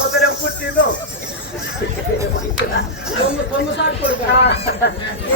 పొద్దునే పుట్టిందో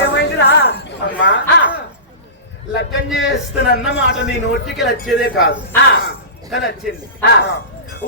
ఏమైందిరా అమ్మా లగ్గం చేస్తున్న మాట నీ నోటికి వచ్చేదే కాదు కానీ వచ్చింది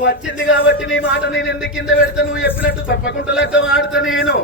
వచ్చింది కాబట్టి నీ మాట నేను ఎందుకు కింద పెడతా నువ్వు చెప్పినట్టు తప్పకుండా లెక్క ఆడుతా నేను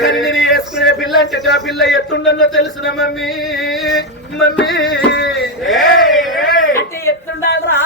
కానీ నేను వేసుకునే పిల్ల అంటే ఆ పిల్ల ఎత్తుండన్నో తెలుసునా మమ్మీ మమ్మీ ఎత్తుండాలరా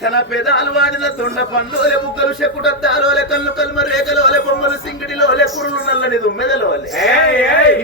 తన పెదాలు వాడిన తొండ పండ్లోలే బుగ్గలు చెక్కుడద్దాలోలే కళ్ళు కల్మ రేఖలోలే బొమ్మలు సింగిడిలోలే పురులు నల్లని దుమ్మెదలోలే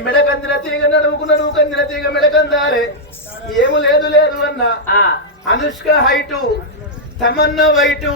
మెడకందిన తీగ నడుముకున్న నువ్వు కందిన తీగ మెడకందాలే ఏము లేదు లేదు అన్న అనుష్క హైటు తమన్నా వైటు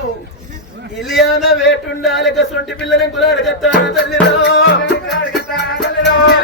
ఇలియానా వేటుండాలి సొంటి పిల్లని కులాడగత్తాను తల్లిలో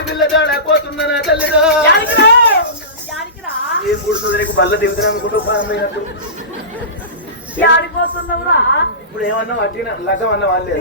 పిల్ల దాడా పోతుందనా తల్లిలో ఏం పుడుతుంది నీకు బల్ల దిగుతున్నా అనుకుంటూ ప్రారంభమైనట్టు ఇప్పుడు ఏమన్నా అట్టిన లగ్గం అన్న వాళ్ళే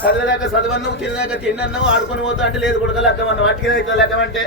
చదివేదాకా చదవన్నావు తినేదాకా తిన్నావు ఆడుకొని పోతా అంటే లేదు కొడుక లగ్గం అన్న అట్టిగా అవుతుంది లగ్గం అంటే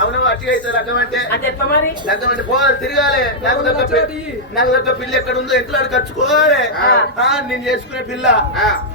అవును అట్టిగా అవుతుంది లగ్గం అంటే లగ్గం అంటే పోవాలి తిరగాలి నాకు దగ్గర పిల్ల ఎక్కడ ఉందో ఎట్లా ఖర్చుకోవాలి నేను చేసుకునే పిల్ల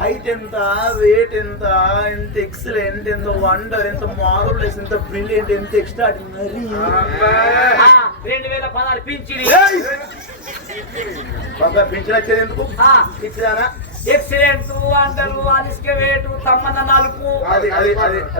హైట్ ఎంత వెయిట్ ఎంత ఎంత ఎక్సలెంట్ ఎంత వండర్ ఎంత మార్వెలస్ ఎంత బ్రిలియంట్ ఎంత ఎక్స్ట్రాడినరీ 2016 పింఛని పింఛన్ వచ్చేది ఎందుకు ఇచ్చిదానా ఎక్సలెంట్ అంటారు అలిస్క వేటు తమ్మన్న నలుపు అది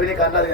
నీకు అన్నది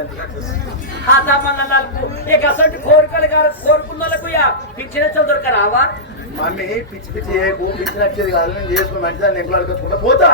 ఆ తమ్మన్న నలుపు ఇక అసలు కోరికలు కోరుకున్న వాళ్ళకు పింఛన్ వచ్చే దొరకరావా మమ్మీ పిచ్చి పిచ్చి పింఛన్ వచ్చేది కాదు నేను చేసుకుని మంచిదాన్ని ఎంకులాడుకొచ్చుకుంటా పోతా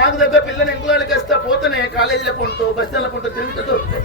నాకు దగ్గర పిల్లని ఎంకులాడికేస్తా పోతానే కాలేజీలో కొంటూ బస్ స్టాండ్లో కొంటూ తిరుగుతూ దొరుకుతాయి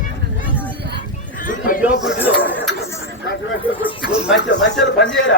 అయ్యో గుడ్డిలో మంచి పని చేయరా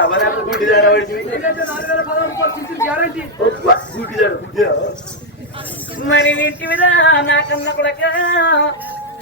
మరి ఇంటి మీద నాకన్నా కొడక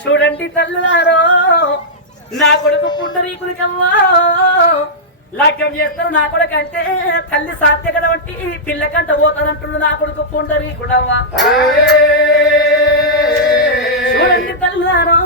చూడండి తల్లులారో నా కొడుకు పుండరీకునికమ్మా లక్ష్యం చేస్తారు నా కొడుకు అంటే తల్లి సాధ్య కదా వంటి పిల్లకంట పోతానంటుడు నా కొడుకు పుండరీకుడవ్వా చూడండి తల్లులారో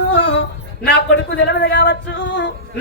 నా కొడుకు నిలవదు కావచ్చు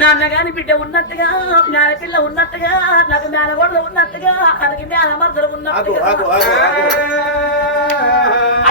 నాన్నగాని బిడ్డ ఉన్నట్టుగా జ్ఞానపిల్ల ఉన్నట్టుగా నాకు జ్ఞానగోడలు ఉన్నట్టుగా మనకి జ్ఞానమర్దలు ఉన్నట్టుగా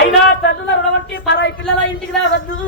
అయినా తల్లుల వంటి పరాయి పిల్లల ఇంటికి రావద్దు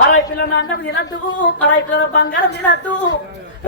పరాయి పిల్లల అన్నం తినద్దు పరాయి పిల్లల బంగారం తినద్దు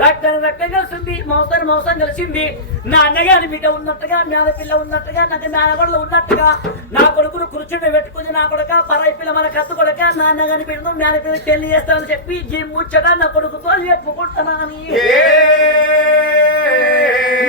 రక్తం రక్తం కలిసింది మోసం మోసం కలిసింది నా అన్నగారి బిడ్డ ఉన్నట్టుగా మేనపిల్ల ఉన్నట్టుగా నాకు మేనగొడలు ఉన్నట్టుగా నా కొడుకును కూర్చుని పెట్టుకుని నా కొడుక పరాయి పిల్ల మన కత్తు కొడుక నా అన్నగారి బిడ్డను మేనపిల్ల పెళ్లి చేస్తానని చెప్పి ఈ ముచ్చట నా కొడుకుతో చెప్పుకుంటున్నాను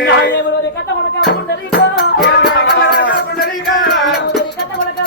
నా ఎవరి కథ కొడక పుండరీకో కథ కొడక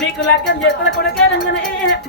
నీకు లగ్గం చేతుల కొడుకే రంగనే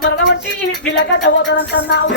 మరణ వంటి పిల్లగా చదువుతానంటున్నావు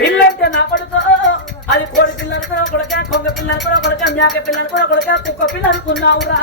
పిల్లంటే నా కొడుకు అది కోడి పిల్లలు కూడా కొడుక కొంగ పిల్లలు కూడా కొడుక మేక పిల్లలు కూడా కొడుక కుక్క పిల్ల అనుకున్నావురా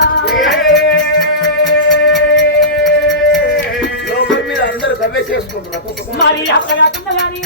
మరి అక్కడ కాకుండా కానీ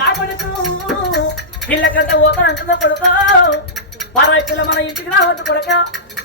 నా కొడుకు పిల్లకంటే పోతానంటుందో కొడుక పరాయి పిల్ల మన ఇంటికి రావద్దు కొడుక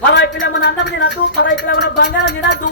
పరాయి పిల్ల మన అన్నం తినద్దు పరాయి పిల్ల మన బంగారం తినద్దు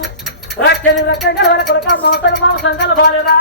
రక్తం రక్తం కలవల కొడుక మోతలు మా సంఘాలు బాలేరా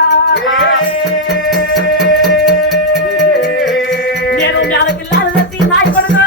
నేను జ్ఞాన పిల్లలు నచ్చి నాయి కొడుక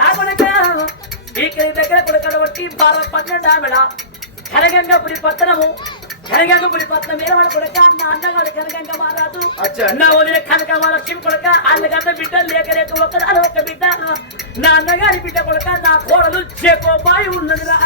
నా కొడుక ఇక్కడి దగ్గర కొడుక బట్టి 12 ఆమెడ కనగంగపురి పట్టణము కనగంగపురి పట్నం మీద వాడు కొడుక నా అన్నగాడు కనగంగ మారాదు నా వదిన కనక లక్ష్మి కొడుక అన్నగంట బిడ్డ లేక ఒక్కదాని ఒక్క బిడ్డ నా అన్నగారి బిడ్డ కొడుక నా కోడలు చేకోబాయి ఉన్నది నా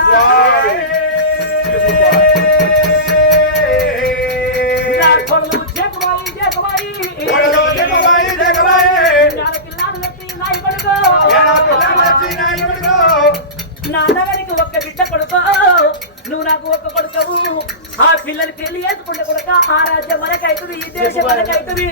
కోడలు చేకోబాయి నా అన్నగారికి ఒక్క బిడ్డ కొడుకో నువ్వు నాకు ఒక్క కొడుకవు ఆ పిల్లలు పెళ్లి చేసుకుంటే కొడుక ఆ రాజ్యం మనకైతుంది ఈ దేశం మనకైతుంది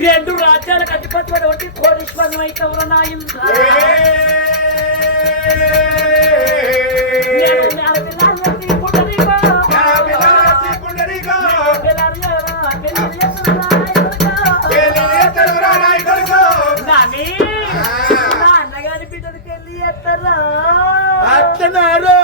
2 రాజ్యాలకు అధిపతి ఒకటి కోటీశ్వరం అవుతావు నాయం అన్నాడు.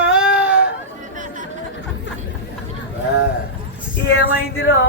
ఏమైందిరో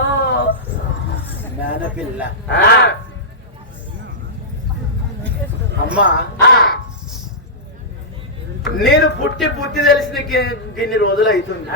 నానపిల్ల అమ్మా, నేను పుట్టి తెలిసిన గిన్ని రోజులు అవుతుంది.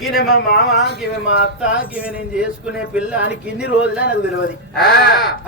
గిన్నె మా మామ, గిన్నె మా అత్త, గిన్నె నేను చేసుకునే పిల్ల అని గిన్ని రోజులే నాకు తెలియదు.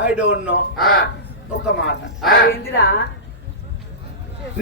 I don't know. ఒక మాట, ఏందిరా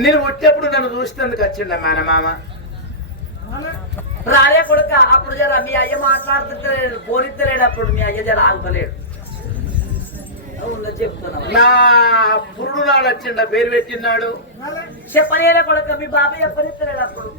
నేను పుట్టేప్పుడు నన్ను చూసేందుకు వచ్చిండ మామ. రాలే కొడుక. అప్పుడు జర మీ అయ్య మాట్లాడుతలేడు, పోనిత్తలేడు. అప్పుడు మీ అయ్య జర ఆగుతలేడు. చెప్తున్నా నా పురుడు నాడు వచ్చిండ, పేరు పెట్టినాడు. చెప్పలేదా కొడుక? మీ బాబాయ్ చెప్పనిత్తలేడు అప్పుడు.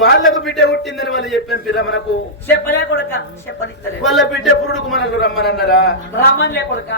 వాళ్ళకు బిడ్డ పుట్టిందని వాళ్ళు చెప్పాను పిల్ల మనకు. చెప్పలే కొడుక, చెప్పనిత్తలేదు. వాళ్ళ బిడ్డ పురుడుకు మనకు రమ్మనన్నారా? రమ్మన్లే కొడుక,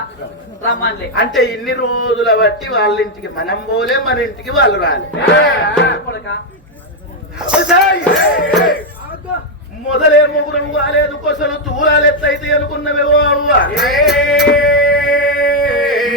రమ్మన్లే. అంటే ఇన్ని రోజుల బట్టి వాళ్ళ ఇంటికి మనం పోలే, మన ఇంటికి వాళ్ళు రాలే. కొడుక మొదలే ముగ్గురం కాలేదు, కొసలు దూరాలు ఎట్లయితే అనుకున్నవేవో అవ్వ.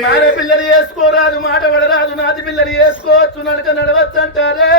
మన పిల్లని వేసుకోరాదు, మాట పడరాదు, నాది పిల్లని వేసుకోవచ్చు, నడక నడవచ్చు అంటారే.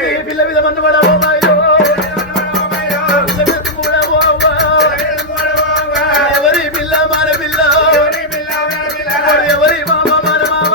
నీ పిల్ల మీద మందు పడవో ఎవరి పిల్ల మన పిల్ల, ఎవరి మామ మన మామ.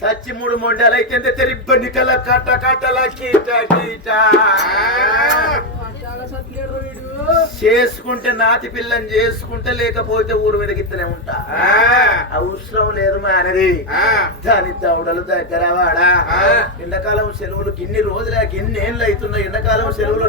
సచ్చి 3 మొండాలు అయితే తెరిబ్బని కల కట్ట కట్టల కీట కీట చేసుకుంటే నాతి పిల్లని చేసుకుంటే, లేకపోతే ఊరు మీద గిత్తనే ఉంటా. అవసరం లేదు మా అనేది. దాని దౌడలు దగ్గర వాడా. ఎండాకాలం సెలవులు గిన్ని రోజులే, గిన్ని ఏళ్ళు అవుతున్నాయి. ఎండాకాలం సెలవులు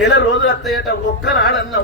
నెల రోజులు వస్తాయట. ఒక్కనాడన్న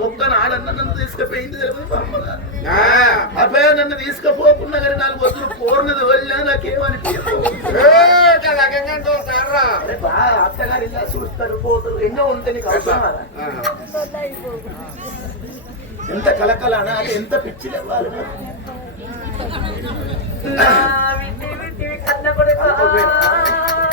నన్ను తీసుకుపోయింది తెలియదు. అబ్బాయి నన్ను తీసుకుపోకున్నా కానీ 4 రోజులు పోర్నది వెళ్ళినా నాకేమని అత్తగారు ఇలా చూస్తారు, పోతారు, ఎన్నో ఉంటాయి. నీకు అవసరమా? ఎంత కలకల అనాలి, ఎంత పిచ్చి లేవాలి. కన్న కొడుక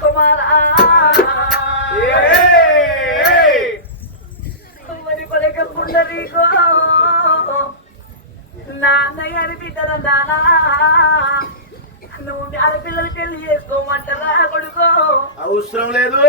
కుమారా, మరి కొడుక పుండరీకో నాన్నగారి బిడ్డల నానా, నువ్వు ఆడపిల్లలు పెళ్లి చేసుకోమంటారా కొడుకో? అవసరం లేదు.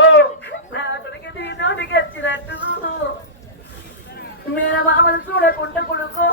నా కొడుకు నీ నోటికి వచ్చినట్టు మీర మామలు చూడకుండా కొడుకో,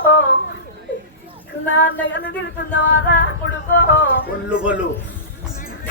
నాన్నగారిని తిడుతున్నవారా కొడుకో? పొల్లు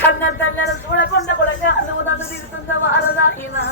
కన్న తల్లిని చూడకుండా కొడుక నువ్వు నన్ను తిడుతున్నవారా నాయనా?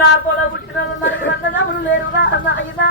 నా పొల పుట్టిన నన్ను లేరు నాయనా.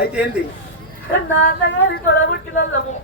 అయితే ఏంది? నాన్నగారి పొల పుట్టినము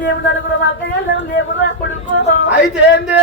మేము 4 అక్కయ్యలు లేవురా కొడుకో. అయితే ఏంది?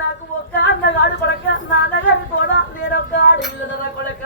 నాకు ఒక్క అన్నగాడు కొడక, నాన్నగారి కూడా నేనొక్క ఆడపిల్లరా కొడక.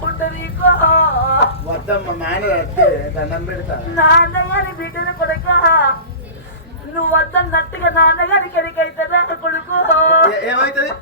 పుట్టరీకో వద్దమ్మ మేనర్ అంటే దండం పెడతా. నాన్నగారి బిడ్డను కొడక, నువ్వు వద్దన్నట్టుగా నాన్నగారికి ఎరికైతుందా కొడుకు? ఏమైతుంది?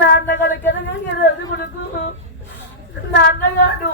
నాన్నగారు కెరగదు కొడుకు. నాన్నగాడు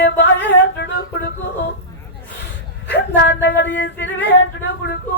ఏ బాగా అంటుడు కొడుకు, నాన్నగారు ఏ సిరివే అంటుడు కొడుకు,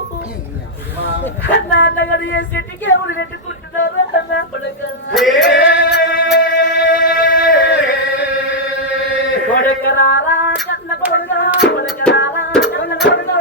నాన్నగారు ఏ చెట్టుకి ఎవరు పెట్టుకుంటున్నారా నా కొడుకు? కొడుకరారా కన్న కొడుక, కొడుకరారా కన్న కొడుక,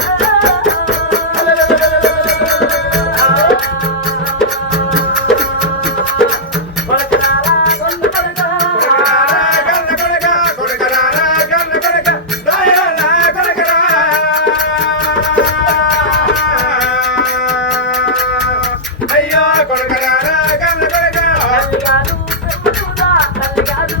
తల్లిగారు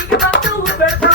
ఇక బంధువు పెడతా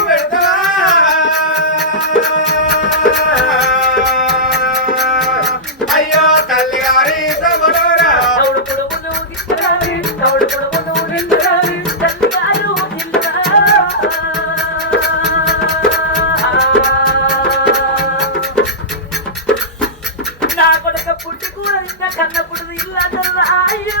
బిడ్డ కన్నప్పుడు ఇల్లంటారా అయ్యో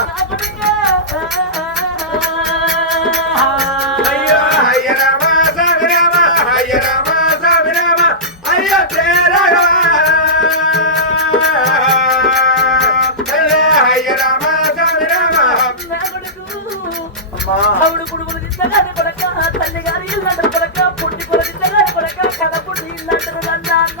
అవుడు పుడుగులు తిట్టగానే కొడక తల్లి గారి ఇల్లంటారు కొడక పుట్టి కూడా తిట్టగానే కొడక కనపుడు ఇల్లంటారు నాన్న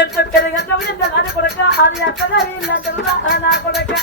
ఎంత పెరగంటావు ఎంత కాదు కొడక అది అత్తగారి ఇల్లంటారు నా కొడక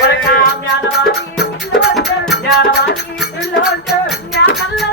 కొడక జ్ఞానవాణి ఇల్లు అంటారు జ్ఞానవాణి ఇల్లు అంటారు జ్ఞానంలో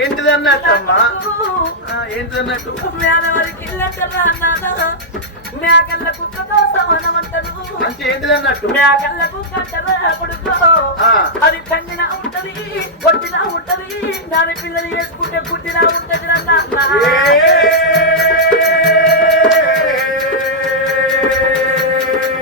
ఏంటిదన్నట్టమ్మా ఏంటిదన్నట్టు మేనవారికి ఇల్లంటారా అన్నాను మేకల్ల కుక్కతో సమానమంటారు అంటే ఏంటిదన్నట్టు మేకల్ల కుక్క అంటారా కొడుకో అది కందినా ఉంటది కొట్టినా ఉంటది దాని పిల్లలు వేసుకుంటే పుట్టినా ఉంటది అన్న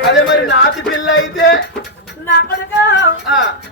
అదే మరి నాతి పిల్ల అయితే నా కొడుక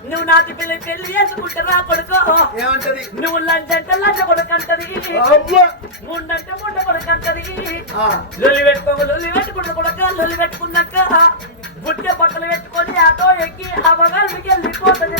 నువ్వు నాతి పిల్ల పెళ్లి చేసుకుంటారా కొడుకో ఏమంటది నువ్వు లంచంటే లంచ కొడుకంటది ముండంటే ముండ కొడుకంటది లొల్లి పెట్టుకుంటా కొడుక లొల్లి పెట్టుకున్నాక బుట్టె బట్టలు పెట్టుకొని ఆటో ఎక్కి ఆ మగాళ్ళకి వెళ్ళిపోతుంది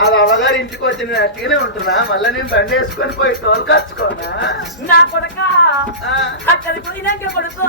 అది అవగారు ఇంటికి వచ్చి నేను అట్టిగానే ఉంటున్నా మళ్ళీ నేను బండి వేసుకొని పోయి తోలు కచ్చుకోనా నా కొడక అక్కడికి పోయినాక కొడుకు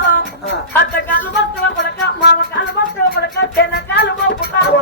అత్త కాళ్ళు మొత్తవ కొడక మామ కాళ్ళు మొత్తవ కొడక చిన్న కాళ్ళు మొప్పుతావు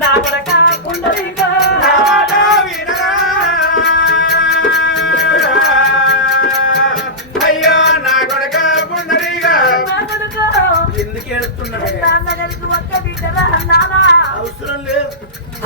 నా కొడక పుండరీగా అవసరం లేదు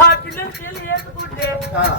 ఆ పిల్లలు పెళ్లి చేసుకుంటే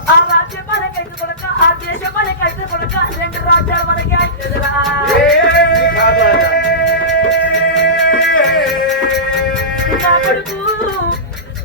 ఆ రాజ్యం మనకైతే కొడక ఆ దేశం మనకైతే కొడక రెండు రాజ్యాలు మనకి అవుతుందిరా నా కొడుకు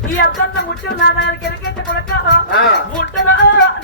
ఈ అబ్బంత ముచ్చు నా దగ్గరికి ఎనకైతే కొడక గుట్టలో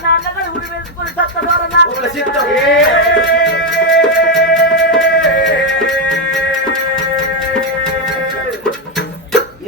నాన్నగారు ఉరి వేసుకొని సత్తదోర నాకు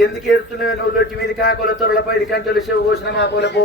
ఎందుకు ఎడుతున్నావు నువ్వు లొట్టి మీద కాకుల త్వరల పైడి కంటలు చెవు కోసిన మా పోలే బో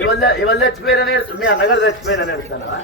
ఇవాళ చచ్చిపోయారని ఎడుతు మీ అన్నగారు చచ్చిపోయారని ఎడుతున్నావా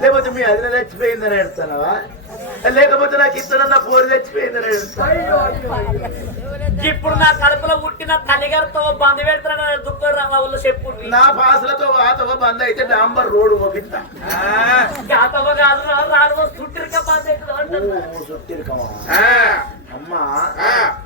లేకపోతే మీ అదిన చచ్చిపోయిందని ఎడుతున్నావా లేకపోతే నాకు ఇద్దరన్న పోరు చచ్చిపోయిందని ఎడుతున్నా ఇప్పుడు నా కడుపులో పుట్టిన తల్లిగారితో బంద్ పెడతానని దుఃఖం రావాళ్ళు చెప్పు నా పాసలతో వాతవ బంద్ అయితే డాంబర్ రోడ్డు పోపిస్తా కాతవ కాదు రాను చుట్టిరిక బంద్ చుట్టిరికమా అమ్మా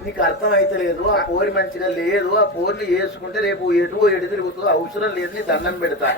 నీకు అర్థం అయితే లేదు ఆ పోరి మంచిగా లేదు ఆ పోరిని చేసుకుంటే రేపు ఎటు ఎటు తిరుగుతుందో అవసరం లేదు నీ దండం పెడతా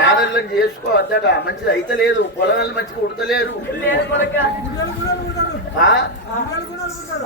మేనల్ని చేసుకో అద్దట మంచిగా అయితే లేదు పొలాలు మంచిగా ఉడతలేరు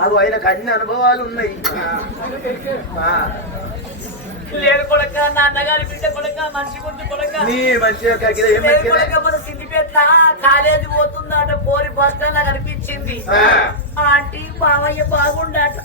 అవి ఆయనకు అన్ని అనుభవాలు ఉన్నాయి లేదు కొడక నాన్నగారి బిడ్డ కొడక మంచి గుర్తు కొడక నీ మంచిగా మన సిద్దిపేట కాలేజీ పోతుందట పోరి బస్ స్టాండ్ నాకు అనిపించింది ఆంటీ బావయ్య బాగుండట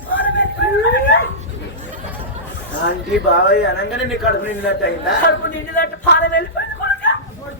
ఆంటీ బావయ్య అనగానే నీ కడుపు నిండినట్టు అయిందా కడుపు నిండినట్టు పాలు వెళ్ళిపోయింది కొడక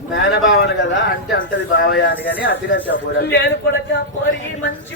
మేనబావను కదా అంటే అంటది బావయ్య అని కానీ అతిగా చెప్పు లేదు కొడక పోరి మంచి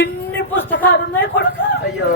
ఇన్ని పుస్తకాలు ఉన్నాయి కొడక అయ్యో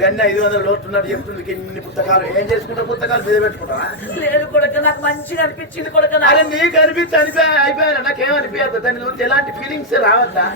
గన్ని 500 లోటున్నట్టు చెప్తుంది ఇన్ని పుస్తకాలు ఏం చేసుకుంటా పుస్తకాలు మీద పెట్టుకుంటా లేదు కొడక నాకు మంచిగా అనిపించింది కొడక అదే నీకు అనిపించి అయిపోయాను నాకేమనిపించదు దాని నుంచి ఎలాంటి ఫీలింగ్స్ రావద్దా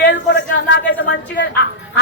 లేదు కొడక నాకైతే మంచిగా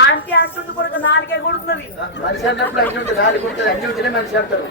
ఆంటీ అంటుంది కొడక నాలుగే కొడుతున్నది మనిషి అన్నప్పుడు అన్ని ఉంటుంది నాలుగు ఉంటుంది అన్ని ఉంటేనే మనిషి అంటారు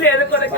లేదు కొడక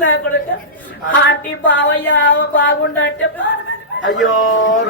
నా కొడక ఆంటీ బావయ్య బాగుండంటే అయ్యో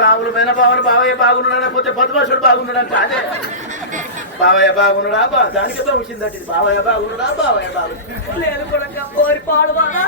రాములు పైన బావయ్య బాగున్నాడా పోతే బద్మాషుడు బాగున్నాడంట అదే బావయ్య బాగున్నాడా దానికి వచ్చిందట బావయ్య బాగున్నాడా బావయ్య బాగున్నాడు లేదు కొడుక కోరి పాడువాడా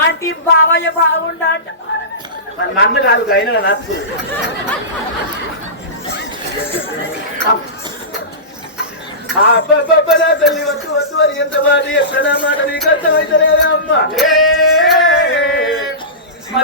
ఆంటీ బావయ్య బాగుండా అంట నన్ను కాదు అయినా నచ్చు తల్లి వద్దు వద్దు అని ఎంత బాధ ఎక్కడ మాట నీకు అర్థమైతలేదా అమ్మా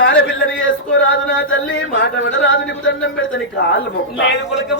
ఆడపిల్లని చేసుకోరాదు నా తల్లి మాట విడరాదు నీకు దండం పెడతా నీ కాళ్ళు లేదు కొడుక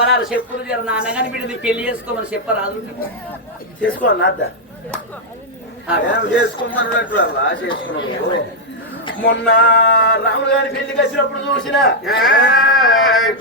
వరాలు చెప్పులు జర నాన్నగాని బిడ్డ పెళ్లి చేసుకోమని చెప్పరాదు చేసుకోవాలి నాద్దా చేసుకోమన్నట్టు చేసుకున్నావు మొన్న రాములు గారి పెళ్లికి వచ్చినప్పుడు చూసిన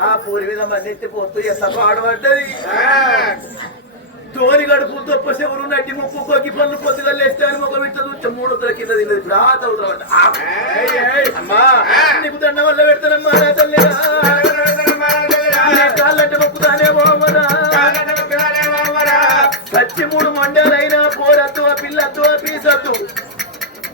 ఆ పూరి మీద మంది ఎత్తిపోతూ ఎంత పాడబడ్డది తోని గడుపు తొప్ప చెవులు నట్టి ముక్కు కొక్కి పళ్ళు పొద్దుగా లేస్తే అని మొక్క వింట చూస్తే 3 కింద తిన్నది ఇప్పుడు ఆ తవ్వుతామంట అమ్మా నీకు దండ వల్ల పెడతానమ్మా నా తల్లి కాళ్ళంటే మొక్కుతానే పోమరా సచ్చి 3 మండలైనా పోరద్దు ఆ పిల్లద్దు ఆ పీసద్దు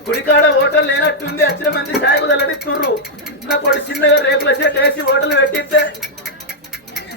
గుడికాడ హోటల్ లేనట్టుంది వచ్చిన మంది సాగు తల్లడిస్తుర్రు నా కొడు చిన్నగా రేకుల షెట్ వేసి హోటల్ పెట్టిస్తే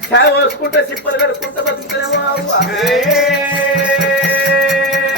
చాయ్ పోసుకుంటే సిప్పలు కడుక్కుంటే బతుకుతానేమో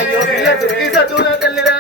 అయ్యో తల్లిరా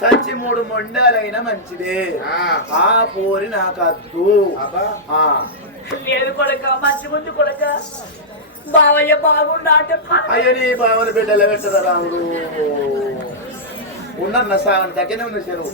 సచ్చి 3 మొండాలైనా మంచిదే ఆ పోరి నాకద్దు లేదు కొడుక మంచి ముందు కొడుక బావయ్య బాగుండా అంటే అయ్యో నీ బావని బిడ్డలు పెట్టదా రాముడు ఉన్న సావన్ దగ్గరనే ఉంది చెరువు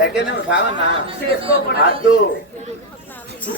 దగ్గరనే సావన్నా చేసుకోకూడదు అద్దు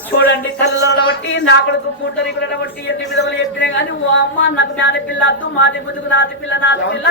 చూడండి కళ్ళలో బట్టి నా కొడుకు పూటరికుల బట్టి ఎన్ని విధములు ఎత్తినా గానీ ఓ అమ్మ నాకు నాది పిల్ల అద్దు మాది ముందుకు నాది పిల్ల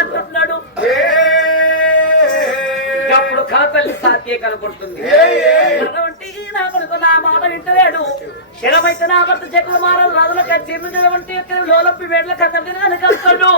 అంటున్నాడు అప్పుడు కళతల్లి సాధ్యే కనుకుంటుంది నా కొడుకు నా మాట వింటలేడు శరమైతే నా భర్త చెక్కులు మారాలి రాజులకు చిన్నటువంటి లోలప్పి వేడ్ల కథలు కనుకొస్తాడు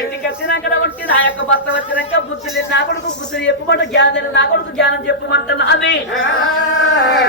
ఇంటికి వచ్చినాక వంటి నా యొక్క భర్త వచ్చినాక బుద్ధి లేదు నా కొడుకు బుద్ధి చెప్పమంట జ్ఞానం నా కొడుకు జ్ఞానం చెప్పమంటున్నా అని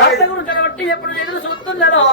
భర్త గురించి కాబట్టి ఎప్పుడు ఎదురు చూస్తున్నాడో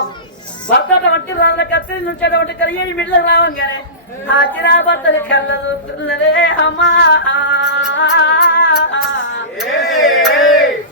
భర్త వంటి రాజుల కత్తి నుంచి కలిగి మిడ్లకు రావంగానే ఆ చిన్న భర్తని కళ్ళ చూస్తున్నదే అమ్మా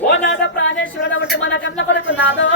ఓ నాద ప్రాణేశ్వరుడు అంటే మన కన్న కొడుకు నాదో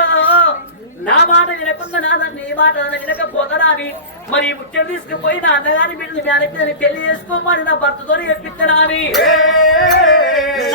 నా మాట వినకుండా నాన్న నీ మాట వినకపోతానా అని మరి ముచ్చట తీసుకుపోయి నా అన్నగాని బిడ్డలు మేనపిల్లని పెళ్లి చేసుకోమని నా భర్తతో చెప్పిస్తానా అని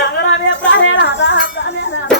నగరానే ప్రాణే నాదా ప్రాణే నాదా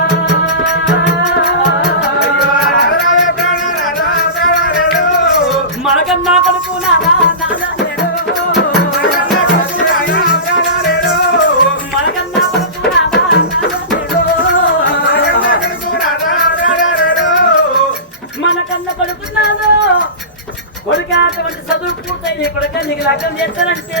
చదువు పూర్తయి కొడుక నీకు లగ్గం చేస్తానంటే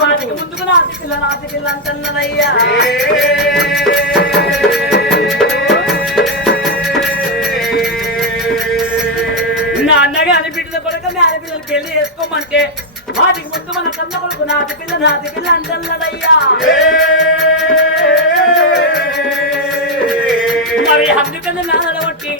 మాటికి ముందుకు నాటి పిల్ల అంటున్నానయ్యా నా అన్నగారి బిడ్డల కొడుక నాది పిల్లలు పెళ్లి చేసుకోమంటే వాటికి ముందు మన కన్న కొడుకు నాటి పిల్ల అంటున్నాడయ్యా మరి అందుకని నా నడవట్టి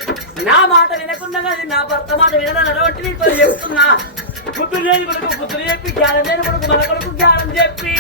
నా మాట వినకుండా నా భర్త మాట వినడా నడవట్టి నీతో చెప్తున్నా బుద్ధులు లేని కొడుకు బుద్ధులు చెప్పి జ్ఞానం లేని కొడుకు మన కొడుకు జ్ఞానం చెప్పి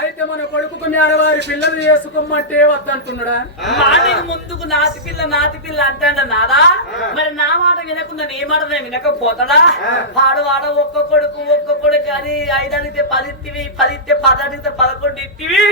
అయితే మన కొడుకు కొడుకు ఆడవారి పిల్లలు చేసుకోమంటే వద్దంటున్నాడా? మాటకి ముందుకు నాతి పిల్ల అంటాడు నాదా. మరి నా మాట వినకుండా నీ మాట నేను వినకపోతాడా? పాడువాడ ఒక్క కొడుకు అని 5 అడిగితే 10 ఇత్తివి, 10 ఇస్తే 10 అడిగితే 11 ఇత్తివి.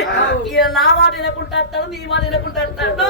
ఇక నా మాట వినకుంటాడు, నీ మాట వినకుంటాడు.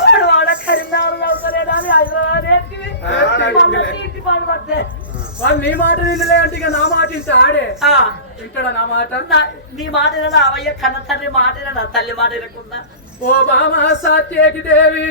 పాడువాడ కరీంనగర్ అవుతారేడా అని హైదరాబాద్ ఎత్తివి. ఇంటి పాడు పడితే వాళ్ళు నీ మాట వినలే అంటే ఇక నా మాట ఇంత ఆడే వింటాడా? నా మాట నీ మాట వినడా? అవయ్య కన్న తండ్రి మాట వినడా? తల్లి మాట వినకుండా ఓ బామా సాత్యేకి దేవి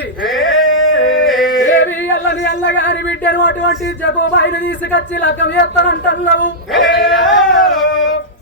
దేవి అల్లని అల్లగాని బిడ్డను అటువంటి జగోబాయిని తీసుకొచ్చి లగ్గం చేస్తానంటున్నావు.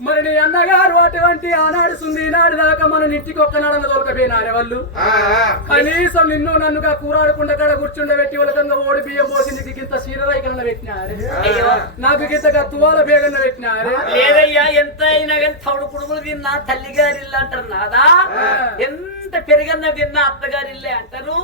మరి నీ అన్నగారు అటువంటి ఆనాడు సుంది నాడు దాకా మన ఇంటికి ఒక్కనాడన్న దొరకపోయినారే వాళ్ళు. కనీసం నిన్ను నన్నుగా కూరాడకుండా కాడ కూర్చుండబెట్టి వాళ్ళకంగా ఓడి బియ్యం పోసి నీకు ఇంత చీరరైకన్న పెట్టినారే, నాకు ఇంతగా తువాల బేగన్న పెట్టినారే. లేదయ్యా, ఎంత అయినా కానీ తౌడు కుడుములు తిన్నా తల్లిగారి ఇల్లు అంటారు నాదా. ఎంత పెరిగన్న తిన్నా అత్తగారి ఇల్లే అంటారు.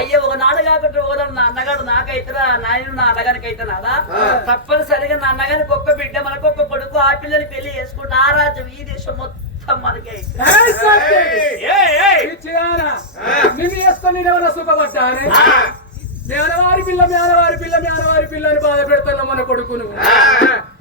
అయ్యా ఒకనాడు కాకుండా ఒకనాడు నా అన్నగాడు నాకైతేరా, నాయన నా అన్నగారికి అయితే నాదా. తప్పనిసరిగా నా అన్నగారికి ఒక్క బిడ్డ, మనకు ఒక్క కొడుకు, ఆ పిల్లని పెళ్లి చేసుకుంటే ఆ రాజ్యం ఈ దేశం మొత్తం మనకే. నిన్ను వేసుకొని నేనేమన్నా సుఖపడ్డానే? మేనవారి పిల్ల అని బాధ పెడుతున్నాం మన కొడుకును.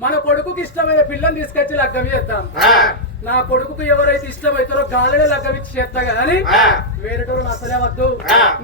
మన కొడుకుకి ఇష్టమైన పిల్లని తీసుకొచ్చి లగ్గం చేద్దాం. నా కొడుకుకు ఎవరైతే ఇష్టమైతారో గాలినే లగ్గం ఇచ్చి చేస్తా గాని వేరేటోళ్ళు అసలే వద్దు.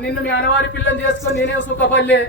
నిన్ను మీ అనవారి పిల్లని చేసుకొని నేనే సుఖపల్లే.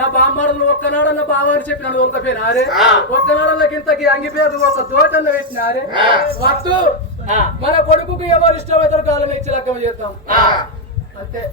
నా బామ్మడులు ఒక్కనాడన్న బావని చెప్పి నన్ను దొరకపోయినారే, ఒక్కనాడన్నకి ఇంతకి అంగిపోయారు ఒక దోటన్న పెట్టినారే. వద్దు, మన కొడుకుకు ఎవరు ఇష్టమైతారో గాలిని ఇచ్చి లగ్గం చేద్దాం.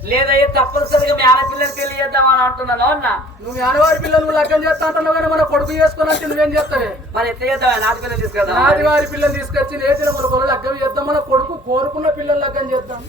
లేదయ్యా, తప్పనిసరిగా మీ ఆడపిల్లని పెళ్లి చేద్దామని అంటున్నాను అన్న. నువ్వు ఆడవారి పిల్లలు లగ్గం చేస్తా అంటున్నావు కానీ మన కొడుకు చేసుకోనంటే నువ్వేం చేస్తావే? మరి ఎట్లా చేద్దాం? నాటి పిల్లలు తీసుకెళ్దాం. ఆదివారి పిల్లలు తీసుకొచ్చి నేతిన మన కొడుకు లగ్గం చేద్దాం. మన కొడుకు కోరుకున్న పిల్లలు లగ్గం చేద్దాం.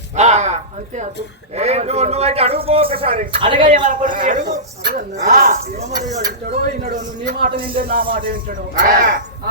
అంతే. అటు అడగయ్యా మన కొడుకు వింటాడో విన్నాడు. నువ్వు నీ మాట నిండే నా మాట వింటాడు.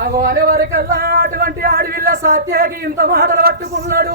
ఆగో అనే వారికల్లా అటువంటి ఆడవిల్ల సాత్యాగి ఇంత మాటలు పట్టుకున్నాడు.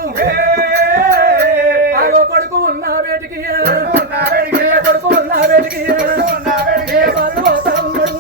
ఆగో కొడుకు ఉన్న వేటికి కొడుకు ఉన్న వేటికి వాళ్ళు పోతా ఉన్నాడు,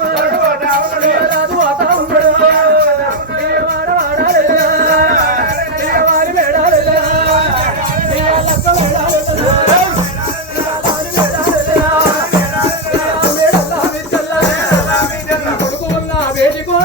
రాదు పోతా ఉన్నాడు. వారి మేడాలి లక్క మేడాలి కొడుకు ఉన్న వేటికో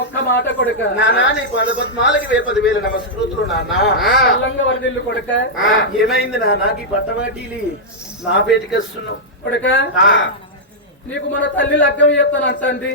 ఒక్క మాట కొడుక. నానా నీకు 10,000 నమస్కృతులు నానా. వరదిల్లు కొడుక. ఏమైంది నాకి పట్టవాటీలి నా పేటికి వస్తున్నావు కొడుక? నీకు మన తల్లి లగ్గం చేస్తానంటుంది.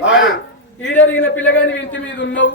ఈడరిగిన పిల్లగాని ఇంటి మీద ఉన్నావు.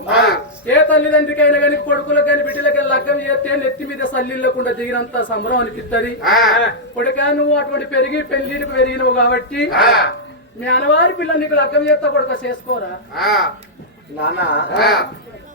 ఏ తల్లిదండ్రికైనా కానీ కొడుకులకు కానీ బిడ్డలకి లగ్గం చేస్తే నెత్తి మీద సల్లిల్లకుండా దిగినంత సంబరం అనిపిస్తుంది. కొడుక నువ్వు అటువంటి పెళ్లికి పెరిగినవు కాబట్టి మీ అనవారి పిల్లలు నీకు లగ్గం చేస్తా కొడుక, చేసుకోరా. నానా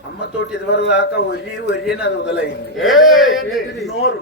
అమ్మతోటి ఇదివరకు దాకా ఒర్రి అది వదలైంది. నోరు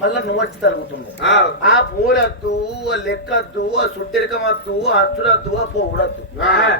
మళ్ళా నువ్వు వచ్చి తరుగుతున్నావు. ఆ పూరద్దు, ఆ లెక్కద్దు, ఆ సుట్టెరికమద్దు, ఆ అచ్చురద్దు, ఆ పోవుడద్దు.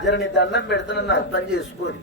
జర నీ దండం పెడతానని అర్థం చేసుకోని.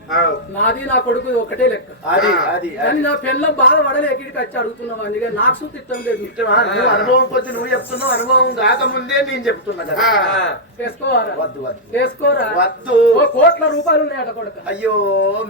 నాది నా కొడుకు ఒకటే లెక్క. అది కానీ నా పిల్లలు బాగా పడలే ఎక్కడికి వచ్చి అడుగుతున్నావు. అందుకే నాకు సూట్ ఇష్టం లేదు. నువ్వు అనుభవం కొద్ది నువ్వు చెప్తున్నావు, అనుభవం కాకముందే నేను చెప్తున్నా కదా. చేసుకోరా? వద్దు చేసుకోరా? వద్దు. కోట్ల రూపాయలు ఉన్నాయట కొడుక. అయ్యో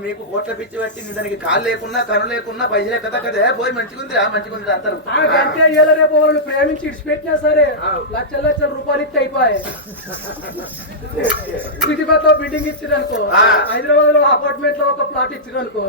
మీకు కోట్ల పిచ్చి పట్టి దానికి కాలు లేకున్నా కను లేకున్నా పైసలే కదా కదా పోయి మంచిగుందిరా అంటారు. అంటే రేపు వాళ్ళని ప్రేమించి ఇడిచిపెట్టినా సరే లక్షల రూపాయలు ఇచ్చి అయిపోయాయి. సిటీపేటలో బిల్డింగ్ ఇచ్చిరనుకో, హైదరాబాద్ లో అపార్ట్మెంట్ లో ఒక ప్లాట్ ఇచ్చిరనుకో,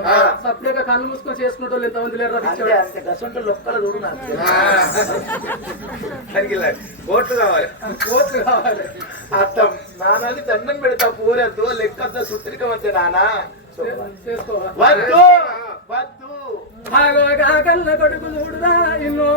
సపరేట్ గా కళ్ళు మూసుకొని చేసుకునే వాళ్ళు ఎంతమంది లేరు. లొక్కలు చూడు కోట్లు కావాలి. అర్థం నాన్నని దండం పెడతా పూరద్దు లెక్కద్దు సుత్రికం అంతే నానా. కళ్ళ కొడుకు చూడుదా ఇన్నో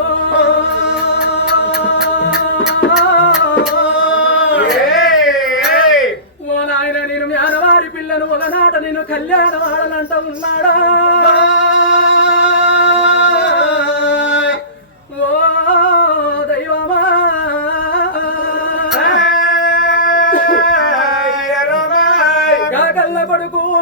ఓ నాయన నేను మీ ఆనవారి పిల్లను ఒకనాట నేను కళ్యాణ వాడనంట ఉన్నాడా. ఓ దైవమా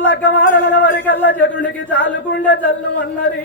లగ్గమాడల వరకల్లా జగునికి చాలుకుండే చల్లు అన్నది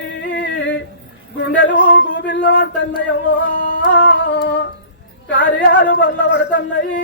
గుండెలు గూబిళ్ళు అంటున్నాయో కార్యాలు బల్ల పడుతున్నాయి.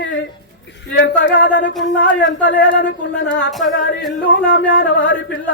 ఎంత కాదనుకున్నా ఎంత లేదనుకున్నా నా అత్తగారి ఇల్లు నా మేనవారి పిల్ల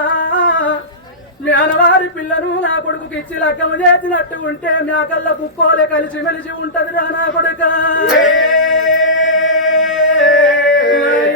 మేనవారి పిల్లను నా కొడుకుకి ఇచ్చి లగ్గం చేసినట్టు ఉంటే మేకల్ల కుక్కోలే కలిసి మెలిసి ఉంటది రా నా కొడుక.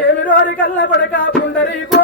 ఏమి రోరి కల్ల కొడక పుండరీకో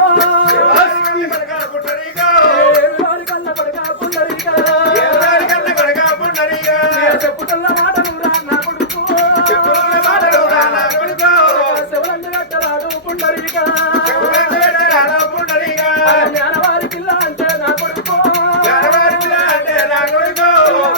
ఏమి రోరి కల్ల కొడక పుండరీక చెప్పుతున్న మాటలు రా నా కొడుకు శివలందు గట్టరాడు పుండరీక మేనవారి పిల్ల అంటే నా కొడుకు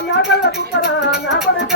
మేకల్ల కుక్కరా నా కొడుక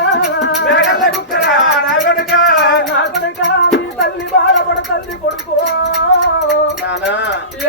నా కొడుక మీ తల్లి బాధపడతల్లి కొడుకో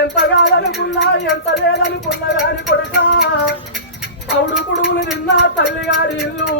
ఎంత కాదనుకున్నా ఎంత లేదనుకున్నా గాని కొడుక పౌడు కుడుములు తిన్నా తల్లి గారి ఇల్లు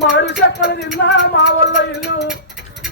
మాడు చెక్కలు తిన్నా మా వల్ల ఇల్లు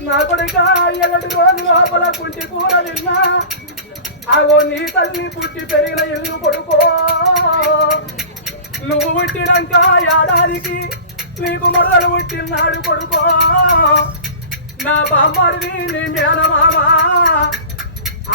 నా కొడుక 7 రోజుల లోపల కుంటి కూర తిన్నా అగో నీ తల్లి పుట్టి పెరిగిన ఇల్లు కొడుకో. నువ్వు పుట్టినాక ఏడాదికి నీకు మొదలు పుట్టినాడు కొడుకో. నా బామ్మడిది నీ మేనమామ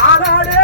ఆనాడే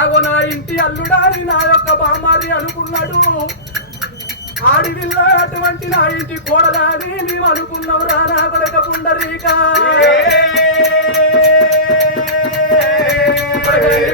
అగో నా ఇంటి అల్లుడాని నా యొక్క బామ్మడి అనుకున్నాడు. ఆడివిల్ల అటువంటి నా ఇంటి కోడలాని మేము అనుకున్నావు రా నా కొడుక పుండరీక.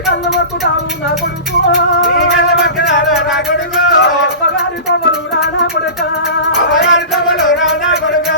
కళ్ళ మొక్కుతావు నా కొడుకు అప్పగారి తొగలు రా నా కొడుక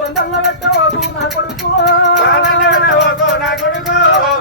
బంధంలో పెట్టవకు నా కొడుకు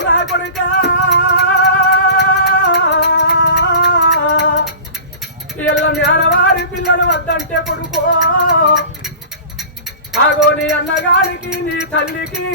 నా కొడుక. ఎల్ల మేనవారి పిల్లలు వద్దంటే కొడుకో ఆగో నీ అన్నగారికి నీ తల్లికి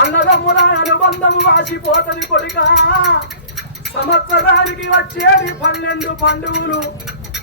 అన్నదమ్ముల అనుబంధము వాసిపోతది కొడుక. సంవత్సరానికి వచ్చేది 12 పండుగలు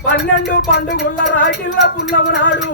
12 పండుగల రాకిళ్ళ పున్నము నాడు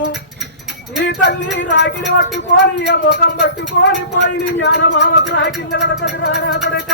నీ తల్లి రాకిడి పట్టుకొని ముఖం పట్టుకొని పోయి నీ మేనమామకు రాకిళ్ళ కడతది రానా కొడుక.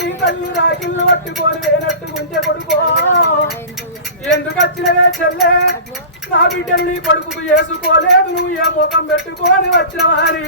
నీ తల్లి రాకిళ్ళు పట్టుకొని లేనట్టుకుంటే కొడుకో ఎందుకు వచ్చినవే చెల్లె నా బిడ్డలు నీ కొడుకు చేసుకోలేదు నువ్వు ఏ ముఖం పెట్టుకొని వచ్చినవారి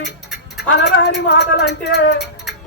అనరాని మాటలంటే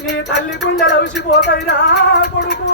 నీ తల్లి గుండెలు అవిసిపోతాయి రా కొడుకు.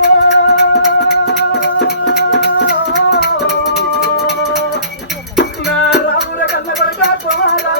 నా రాముల కన్న కొడుక కుమారా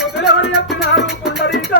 ముద్దులెవరు చెప్పినారు పుండరీక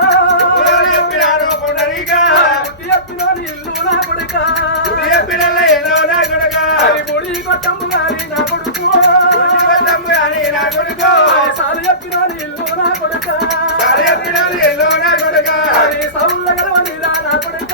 చెప్పిన ఇల్లు నా కొడుక ముడి కొట్టమ్ము గారి నా కొడుకు సాలు చెప్పిన ఇల్లు నా కొడుక సౌళ్ళ గలవని రా నా కొడుక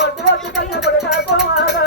వద్దు వద్దు కన్న కొడుక కుమారా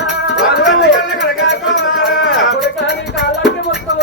కొడుక నీ కాళ్ళకి మొత్తం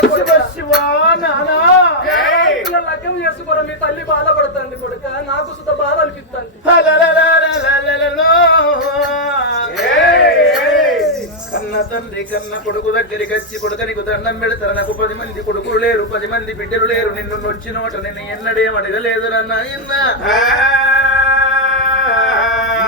లగ్గం చేసుకోవడం మీ తల్లి బాధపడుతుంది కొడుక నాకు సుత బాధ అనిపిస్తుంది. కన్న తండ్రి కన్న కొడుకు దగ్గరికి వచ్చి కొడుకనికి దండం పెడతారు. నాకు 10 మంది కొడుకులు లేరు 10 మంది బిడ్డలు లేరు నిన్ను నొచ్చినోట నిన్ను ఎన్నడేం అడగలేదు నాయన.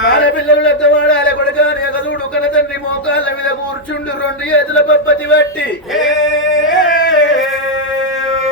మన పిల్లలు లెక్క వాడాలి కొడుక నీకదుడు కన్న తండ్రి మోకాళ్ళ మీద కూర్చుండు 2 చేతుల పప్పతి పట్టి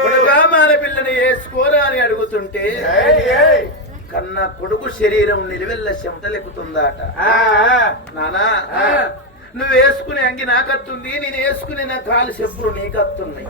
కొడుక మన పిల్లని వేసుకోరా అని అడుగుతుంటే కన్న కొడుకు శరీరం నిలువెల్ల చెమటలెక్కుతుందాట. నానా నువ్వు వేసుకునే అంగి నాకత్తుంది నేను వేసుకునే నా కాలు చెప్పులు నీకత్తున్నాయి.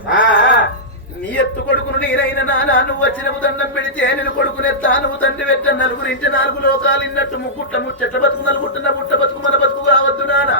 నీ ఎత్తు కొడుకును నేనైన నానా నువ్వు వచ్చినప్పుడు దండం పెడితే నేను కొడుకునెత్తా నువ్వు తండ్రి పెట్ట 4 ఇంటి 4 లోకాలు ఇన్నట్టు ముక్కుట్ల ముచ్చట్ల బతుకు నలుగుట్టున్న పుట్ట బతుకు మన బతుకు కావద్దు నానా.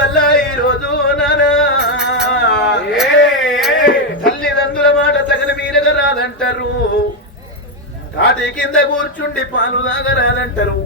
వల్ల ఈ రోజు నానా తల్లిదండ్రుల మాట తగిన మీరగా రాదంటారు. తాటి కింద కూర్చుండి పాలు తాగరాదంటారు.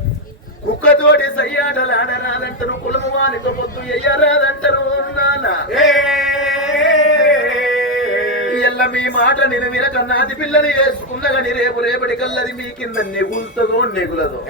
కుక్కతోటి సయ్యాటలాడరాదంటారు. కులము వానితో పొద్దు ఎయ్యరాదంటారు నాన్న. ఎల్ల మీ మాట నేను వినకన్నా అది పిల్లని వేసుకున్నా గాని రేపటి కల్లది మీ కింద నెగులుతుందో నెగులదో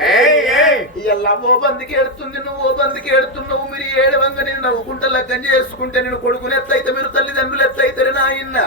ఇలా ఓ బందికి ఎడుతుంది నువ్వు ఓ బందికి ఎడుతున్నావు మీరు ఏడవంగా నేను నవ్వుకుంటా లగ్గం చేసుకుంటే నేను కొడుకుని ఎత్తైతే మీరు తల్లిదండ్రులు ఎత్తైతే నాయన్న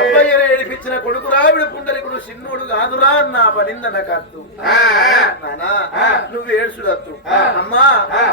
అబ్బాయి ఏడిపించిన కొడుకు రావిడ పుండలికుడు చిన్నోడు కాదురా నా పనిందన్న కత్తు నానా నువ్వు ఏడుచుడద్దు అమ్మా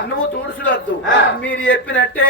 నువ్వు తూడుచుడద్దు మీరు చెప్పినట్టే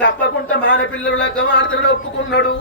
తప్పకుండా మాన పిల్లలు లగ్గం ఆడుతాడు ఒప్పుకున్నాడు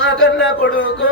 ఆ కన్నా కొడుకు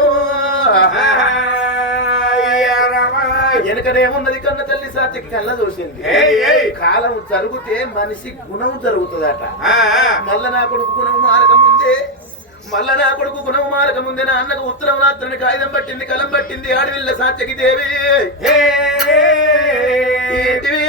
వెనకనేమున్నది కన్న తల్లి సాతికి కళ్ళ చూసింది కాలం జరిగితే మనిషి గుణం జరుగుతుందట మళ్ళా నా కొడుకు గుణం మారకముందే నా అన్నకు ఉత్తరం రాత్రిని కాగితం పట్టింది కలం పట్టింది ఆడవిల్ల సాత్యకి దేవి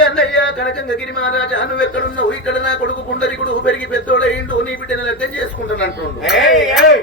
అన్నయ్య కనకంగగిరి మహారాజా నువ్వు ఎక్కడున్నావు ఇక్కడ నా కొడుకు పుండరికుడు పెరిగి పెద్దోడయిండు నీ బిడ్డను లెక్కం చేసుకుంటానంటుండు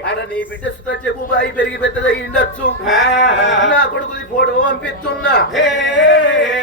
అడ నీ బిడ్డ సుత చెబుబాయి పెరిగి పెద్దదయ్యిండొచ్చు నా కొడుకుది ఫోటో పంపిస్తున్నా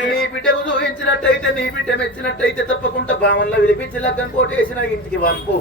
నీ బిడ్డకు చూపించినట్టయితే నీ బిడ్డ మెచ్చినట్టయితే తప్పకుండా భావనలో విలిపించి లగ్గం కోటేసిన ఇంటికి పంపు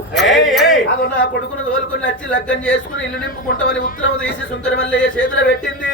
అదో నా కొడుకును తోలుకుని వచ్చి లగ్గం చేసుకుని ఇల్లు నింపుకుంటామని ఉత్తరం తీసి సుందరమల్లయ్య చేతులు పెట్టింది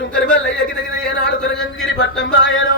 శంకరమల్లయ్యకి దగ్గర ఏనాడు కనకంగిరి పట్టం బాయను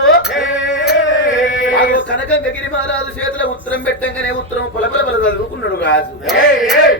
కనకంగిరి మహారాజు చేతుల ఉత్తరం పెట్టంగానే ఉత్తరం పొలపల చదువుకున్నాడు రాజు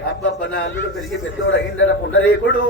అబ్బబ్బ నా అల్లుడు పెరిగి పెద్దోడు అయిందట పుండరీకుడు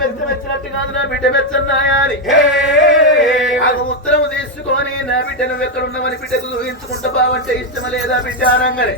మెచ్చినట్టు కాదు నా బిడ్డ మెచ్చన్నాయా అని ఉత్తరం తీసుకొని నా బిడ్డ నువ్వు ఎక్కడ ఉన్నామని బిడ్డకు చూపించుకుంటా బావంటే ఇష్టమా లేదా బిడ్డ అనగానే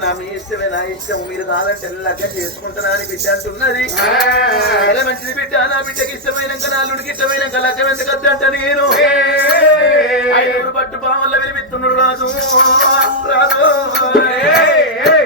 నా మీ ఇష్టమే నా ఇష్టం మీరు కాదంటే లగ్గం చేసుకుంటున్నా అని బిడ్డ అంటున్నది మంచిది బిడ్డ నా బిడ్డకి ఇష్టమైనాక నా అల్లుడికి ఇష్టమైనాక లగ్గం ఎందుకు వద్దంట నేను పట్టు బావల్ల వినిపిస్తున్నాడు రాజు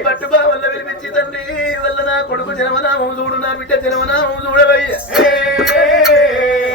పట్టు బావల్ల వినిపించి తండ్రి వల్ల నా కొడుకు జన్మనామం చూడు నా బిడ్డ జన్మనామం చూడవయ్యా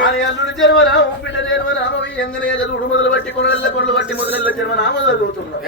అని అల్లుడి జన్మనామం బిడ్డ జన్మనామం ఎంగనే చూడు మొదలు బట్టి కొనలు బట్టి మొదలెల్ల జన్మనామం చదువుతున్నారు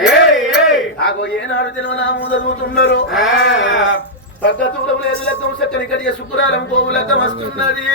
ఆగో ఏనాడు జన్మనామం చదువుతున్నారు పక్క దూరం లేదు లగ్గం చక్కని కడియ శుక్రారం కోవు లగ్గం వస్తున్నది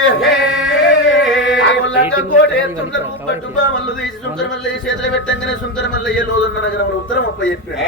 లగ్గం కోట ఎత్తున్నారు పట్టు బామల్లు తీసి సుందరమల్లయ్య చేతులు పెట్టంగానే సుందరమల్లయ్య లోదన్న నగరంలో ఉత్తరం అప్ప చెప్పాడు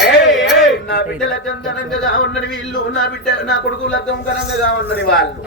నా బిడ్డ లగ్గం ఘనంగా ఉన్నది వీళ్ళు నా బిడ్డ నా కొడుకు లగ్గం ఘనంగా ఉన్నది వాళ్ళు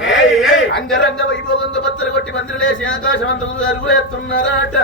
అంగరంగ వైభోగంగా బత్తలు కొట్టి మందిరలేసి ఆకాశవంతులు అరుగులు ఎత్తున్నారట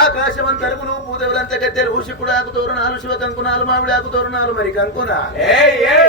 ఆకాశవంత అరుగులు పూదవులంత గద్దెలు ఊషికుడు ఆకు తోరణాలు శివ కంకునాలు మామిడి ఆకు తోరణాలు మరి కంకునాలు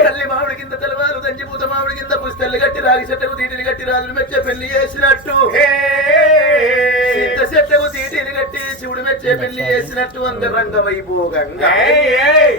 తల్లి మామిడి కింద తెలవారు దంచిపూత మామిడి కింద పుస్తెల్లు గట్టి రాగి చెట్టకు తీటిని గట్టి రాజులు మెచ్చే పెళ్లి చేసినట్టు సిద్ధ చెట్టకు తీటిని గట్టి శివుడు మెచ్చే పెళ్లి చేసినట్టు అంగరంగ వైభోగంగా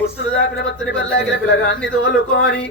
పుస్తులు దాకిన బత్తని పల్లాగిన పిల్లగాన్ని తోలుకొని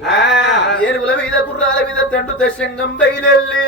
ఏనుగుల మీద కుర్రాల మీద తండ్రు దశంగం బయలెల్లి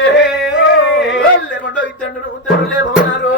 తండ్రును తండ్రులే పోనారు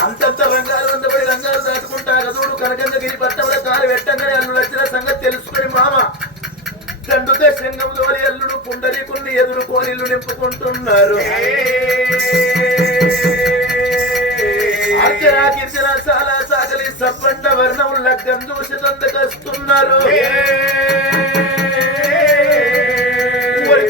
అంతంత రంగాలు వందబడి రంగాలు దాటుకుంటా చూడు కనకందగిరి పట్టణంలో కాలు పెట్టంగానే అల్లుడు వచ్చిన సంగతి తెలుసుకుని మామ తండ్రు దశంగంలో అల్లుడు పుండరీకుల్ని ఎదుర్కొని ఇల్లు నింపుకుంటున్నారు గిరిజన చాలా సాగలి సబ్బండ వర్ణం లగ్గం చూసి తందకొస్తున్నారు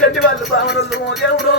చంటి వాళ్ళు భావనలు దేవుడు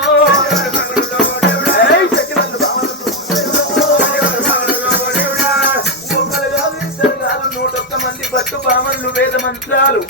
పట్టు బామన్లు వేద మంత్రాలు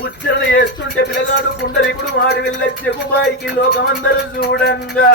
ఉచ్చరణ చేస్తుంటే పిల్లగాడు పుండరీకుడు వాడి వెళ్ళొచ్చే బాయికి లోకమందరూ చూడంగా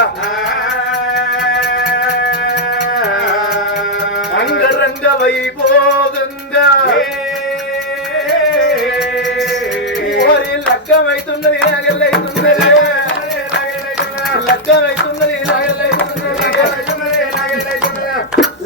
అంగరంగ వైభోగంగా లగ్గమైతున్నది నాగల్లైతున్నది లగ్గమైతున్నది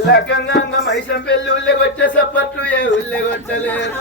లగ్గంగా మైసం పెళ్లి ఉల్లెకొచ్చే సప్పట్లు ఏ ఉల్లెకొచ్చలేదు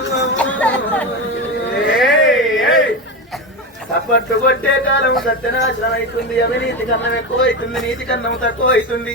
సప్పట్లు కొట్టే కాలం సత్యనాశనం అవుతుంది అవినీతి కన్నం ఎక్కువ అవుతుంది నీతి కన్నం తక్కువ అవుతుంది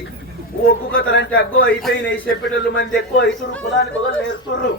ఒగ్గు కథలంటే అగ్గో అయిపోయినాయి చెప్పేటోళ్ళు మంది ఎక్కువ అవుతున్నారు కులానికి ఒకరు నేర్తున్నారు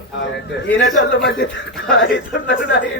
ఈనటోళ్ళు మంది తక్కువ అవుతున్నారు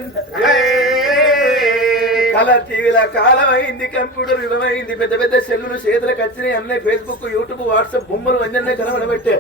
కలర్ టీవీల కాలం అయింది, కంప్యూటర్ యుగమైంది, పెద్ద పెద్ద సెల్లులు చేతులకు వచ్చినాయి, అన్నీ ఫేస్బుక్ యూట్యూబ్ వాట్సాప్ బొమ్మలు అన్నీ కనబడబెట్టే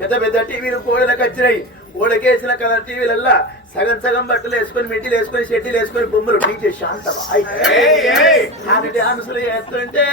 పెద్ద పెద్ద టీవీలు కోడలకు వచ్చినాయి. ఓడకేసిన కలర్ టీవీలల్లా సగం సగం బట్టలు వేసుకొని మిట్టిలు వేసుకొని షెట్టిలు వేసుకొని బొమ్మలు టీచే శాంతబాయ్ డాన్సులు చేస్తుంటే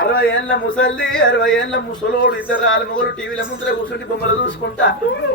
60 ఏళ్ళ ముసల్ది 60 ఏళ్ళ ముసలోడు ఇద్దరు వాళ్ళ మొగలు టీవీల ముందర కూర్చుంటే బొమ్మలు చూసుకుంటా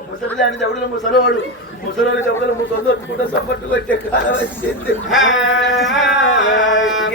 ముసలి దాని దవుడులు ముసలోడు ముసలోని దవుడులు ముసలు వచ్చుకుంటా సప్పట్టు వచ్చే కాలం వచ్చింది.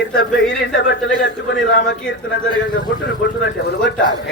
ఇంత పెయిరిండ బట్టలు కట్టుకుని రామకీర్తన జరగంగా పొట్టున చెవులు కొట్టాలి.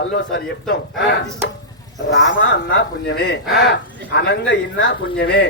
మళ్ళోసారి చెప్తాం, రామ అన్నా పుణ్యమే, అనంగా ఇన్నా పుణ్యమే.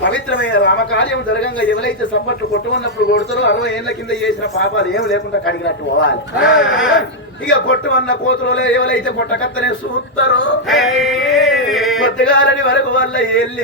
పవిత్రమైన రామకార్యం జరగంగా ఎవరైతే సప్పట్లు కొట్టుకున్నప్పుడు కొడతారో 60 ఏళ్ల కింద చేసిన పాపాలు ఏం లేకుండా కడిగినట్టు పోవాలి. ఇక కొట్టువన్న కోతులలో ఎవరైతే కొట్టకత్తనే చూస్తారో కొత్తగాలని వరకు వాళ్ళ ఏళ్ళు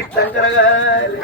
ఇట్లంకరగాలి.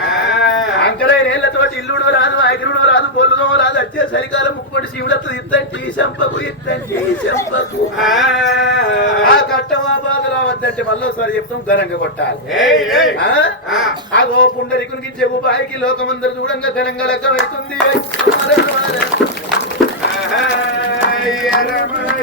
అంకరైన ఏళ్లతోటి ఇల్లుడు రాదు, ఐదుడు రాదు, బొల్లుదో రాదు. వచ్చే చలికాలం ముక్కుపడి శివుడత్తు ఇత్తంటి చెంపకు ఆ కట్టమా బాధ రావద్దంటే మళ్ళోసారి చెప్తాం, ఘనంగా కొట్టాలి. ఆగో పుండరికునికి చెవు బాయికి లోకమందరు చూడంగా ఘనంగా లెక్కమవుతుంది.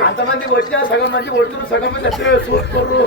అంతమందికి వచ్చినా సగం మంది కొడుతున్నారు, సగం మంది అసలు చూస్తున్నారు.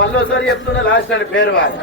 మళ్ళోసారి చెప్తున్నా, లాస్ట్ అని పేరు వారు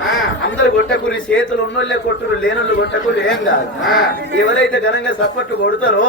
అందరు కొట్టకూరి, చేతులు ఉన్నోళ్ళే కొట్టురు, లేనోళ్ళు కొట్టకూరి ఏం కాదు. ఎవరైతే ఘనంగా సప్పట్టు కొడతారో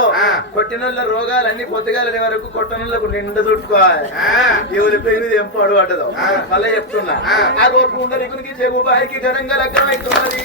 కొట్టినోళ్ళ రోగాలన్నీ పొద్దుగాలనే వరకు కొట్టనోళ్ళకు నిండా చుట్టుకోవాలి. ఎవరి పేరు ఎంపాడు పట్టదు. మళ్ళీ చెప్తున్నా, ఆ రోడ్డు ఉండరికి చెవు బాయికి ఘనంగా లెక్కమవుతున్నది.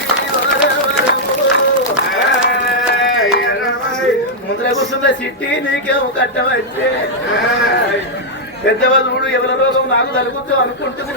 ముందర కూర్చున్న సిట్టి నీకేమో కట్టమచ్చే పెద్దవాళ్ళు ఎవరి రోగం నాకు తలుగుతూ అనుకుంటుంది.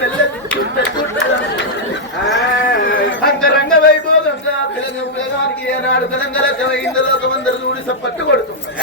అంగరంగ వైభోగంగా పిల్లగానికి ఏనాడు కలంగలకమైందో లోకమందరూ చూడి సప్పట్టు కొడుతున్నారు.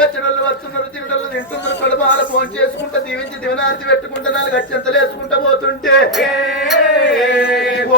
వచ్చినోళ్ళు వస్తున్నారు, తినడలు తింటున్నారు, కడుపాల ఫోన్ చేసుకుంటా దీవించి దివనార్తి పెట్టుకుంటా 4 అత్యంతలు వేసుకుంటా పోతుంటే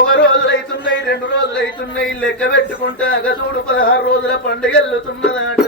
1 రోజులు అవుతున్నాయి, 2 రోజులు అవుతున్నాయి, లెక్క పెట్టుకుంటా చూడు 16 రోజుల పండుగ వెళ్తున్నదాట.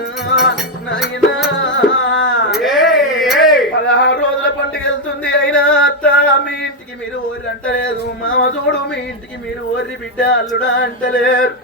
16 రోజుల పండుగ వెళ్తుంది. అయినా అత్త మీ ఇంటికి మీరు ఓరి అంటలేదు, మామ చూడు మీ ఇంటికి మీరు ఓరి బిడ్డ అల్లుడా అంటలేరు.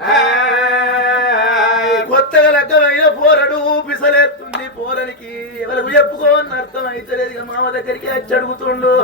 కొత్తగా లెక్కమైన పోరడు పిసలేస్తుంది. పోరనికి ఎవరికి చెప్పుకోని అర్థం అయితలేదు. మామ దగ్గరికి వచ్చి అడుగుతుండు,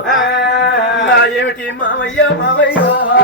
ఏమిటి మామయ్య మామయ్య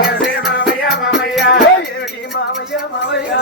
ఏమిటి మామయ్య మామయ్య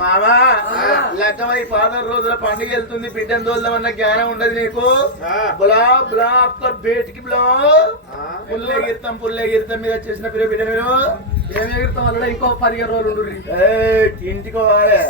మామా లెక్కమై 16 రోజుల పండుగ వెళ్తుంది, బిడ్డను తోలుదామన్న జ్ఞానం ఉండదు నీకు. బులా బులా బేటికి బులా పుల్లెగిరితం మీద చేసిన బిడ్డ మీరు ఏం ఎగిరితాం వల్ల ఇంకో 15 రోజులు ఇంటికోవాలి.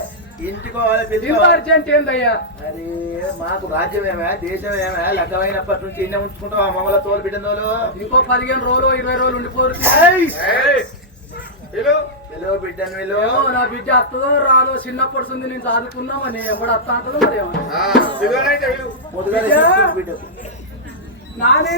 ఏందయ్యా అది మాకు రాజ్యమేమే దేశమేమే లెక్కమైనప్పటి నుంచి ఇన్నే ఉంచుకుంటాం. ఆ మమ్మల్ని తోలు బిడ్డ తోలు ఇంకో 15 రోజులు 20 రోజులు ఉండిపోరు. బిడ్డను నా బిడ్డ అత్తదో రాదో చిన్నప్పటి నుంచి నేను చదువుకున్నామని ఎప్పుడు అత్త అంటదో మరి నాని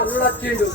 అల్లుడు వచ్చిండు.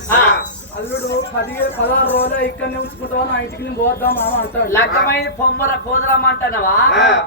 అల్లుడు 16 రోజులు ఇక్కడనే ఉంచుకుంటావా, నా ఇంటికి నేను పోద్దాం మామ అంటాడు. లగ్గమైన పొమ్మర పోదురామంటానవా?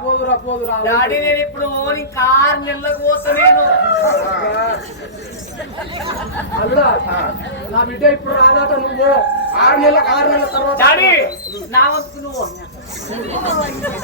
పోదురా డాడీ నేను ఇప్పుడు 6 నెలలకు పోతా. నేను అల్లుడా నా బిడ్డ ఇప్పుడు రాదాట, నువ్వు 6 నెలల తర్వాత డాడీ నా వంతు నువ్వు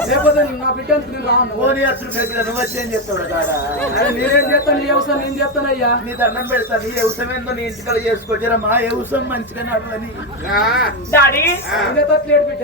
లేకపోతే నా బిడ్డ నేను రాను. నువ్వు వచ్చి ఏం చెప్తాడు కాదా? నేనేం చేస్తాను, నీ వ్యవసాయం నేను చేస్తానయ్యా. నీ దండం పెడతాను, నీ వ్యవసాయం ఏందో నీ ఇంటికాడ చేసుకోవచ్చా? మా వ్యవసాయం మంచిగా నడవని డాడీ బిడ్డ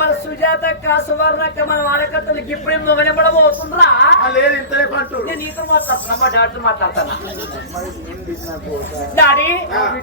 మన సుజాత సువర్ణక్క మన వాడకత్తలు ఇప్పుడే మొగనెంబడబోతుందిరా. లేదు ఇంతనే పంటు. నేను నీతో మాట్లాడుతున్నా, మా డాక్టర్ మాట్లాడతాను. డాడీ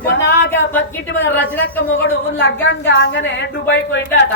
మొన్నగా పక్కింటి మన రచనక్క మొగడు లగ్గం కాగానే దుబాయ్ పోయిందట.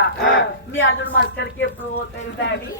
మీ అల్లుడు మస్కడ్కి ఎప్పుడు పోతాడు డాడీ?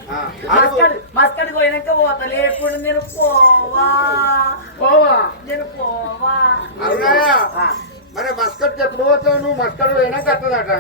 మస్కడ్ పోయినాక పోతా, లేకుండా నేను పోవా. నేను పోవా. మరి మస్కట్ ఎప్పుడు పోతావు నువ్వు? మస్కట్ పోయినా కట్టదట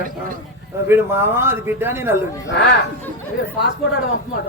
వీడు మామ, అది బిడ్డ, నేను అల్లుడి. పాస్పోర్ట్ అడ పంపమాట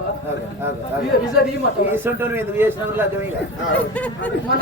ఎందుకు చేసిన లగ్గమే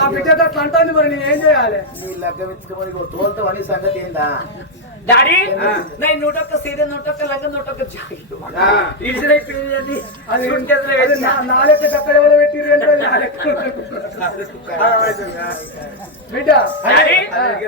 నా బిడ్డ అట్లా అంటుంది. మరి నేను ఏం చేయాలి? నీ లగ్గం ఇచ్చుకోమని తోలుతావు అని సంగతి ఏందా? డాడీ నేను 101 సీరియల్ 101 లంగ 101 జాకెట్ ఇడిసిన పిల్లలండి అది అది నాలెక్క చక్కడ ఎవరు పెట్టిర్రు బిడ్డ డాడీ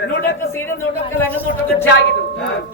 101 సీరియల్ 101 లంగ 101 జాకెట్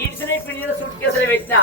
ఇడిసిన పిల్లల సూట్ కేసులు పెట్టినా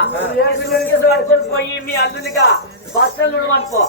సూట్ కేసు పట్టుకొని పోయి మీ అల్లునిగా బస్సులు నుడమనుకో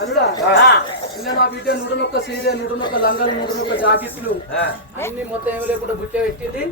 అల్లుడా ఇంకా నా బిడ్డ 101 సీరియల్ 101 లంగాలు 101 జాకెట్లు అన్ని మొత్తం ఏమి లేకుండా బుట్ట పెట్టింది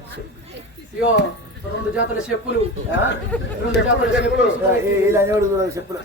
ఇగో 2 జాతల చెప్పులు 2 జాతల చెప్పులు చెప్పులు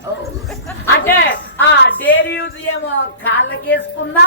అంటే ఆ డైలీ యూజ్ ఏమో కాళ్ళకి వేసుకున్నా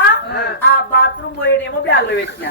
ఆ బాత్రూమ్ పోయేడేమో బ్యాగ్ లో పెట్టినా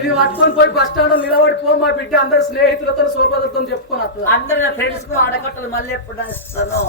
ఇది పట్టుకొని పోయి బస్ స్టాండ్ నిలబడిపో మా బిడ్డ అందరు స్నేహితులతో సోపదలతో చెప్పుకొని వస్తుంది అందరు నా ఫ్రెండ్స్ కు ఆడగట్టలు మళ్ళీ ఎప్పుడు ఇస్తాను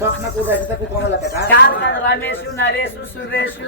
స్వప్నకు రజితకు కొనలట కాదు కాదు రమేష్ నరేష్ సురేష్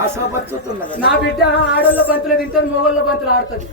ఆశపచ్చుతున్నది నా బిడ్డ ఆడోళ్ళ బంతులు తింటారు మొగోళ్ళ బంతులు ఆడుతుంది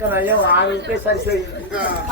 కానీ అయ్యో ఆడితే సరిపోయింది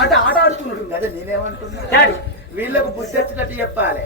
అంటే ఆట ఆడుతున్నాడు అదే నేనేమంటున్నా డాడీ వీళ్ళకు బుద్ధి వచ్చినట్టు చెప్పాలి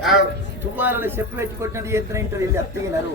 తువ్వాలని చెప్పు పెట్టి కొట్టినట్టు చేస్తున్న ఇంటర్ వీళ్ళు అత్తగినారు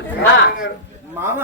మామ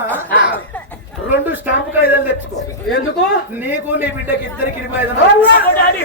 2 స్టాంపు కాయిదాలు తెచ్చుకో ఎందుకు నీకు నీ బిడ్డకి ఇద్దరికి 25 డాడీ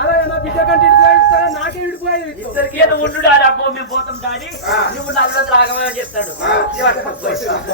అదే నా బిడ్డ కంటే ఇడిపోయి నాకే ఇడిపోయేది ఇద్దరికి ఏదో ఉండు డాడీ అబ్బో మేము పోతాం డాడీ నువ్వు 400 రాగమని చెప్తాడు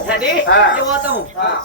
డాడీ మేము పోతాము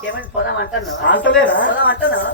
ఏమైంది పోదాం అంటున్నావు అంటలేదా పోదాం అంటున్నావా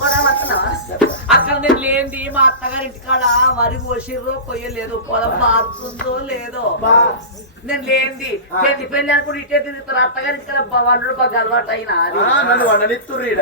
పోదాం అంటున్నావా అక్కడ నేను లేనిది మా అత్తగారి ఇంటికాడ వరి కోసిర్రో కొయ్యలేదు పొలం పారుతుందో లేదో నేను లేనిది పెళ్లి అనుకుంటే ఇటే తిరుగుతారు అత్తగారి ఇంటికాడ వండు బాగా అలవాటు అయినా నన్ను వండనిత్తుర్రీడ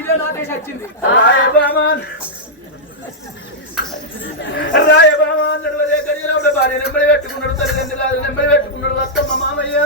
ఇదే నాటేసి వచ్చింది రాయబామా నడవదే గడియలవుడ భార్య నెంబడి పెట్టుకున్నాడు తల్లిదండ్రులు నెంబడి పెట్టుకున్నాడు అత్తమ్మ మామయ్య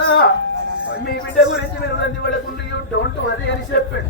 మీ బిడ్డ గురించి మీరు నంది పడకుండా యూ డోంట్ వరీ అని చెప్పాడు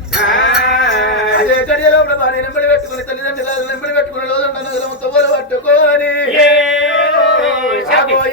అదే గడియలవుడ భార్య నెంబడి పెట్టుకుని తల్లిదండ్రులు నెంబడి పెట్టుకున్న రోజు తొవ్వలు పట్టుకొని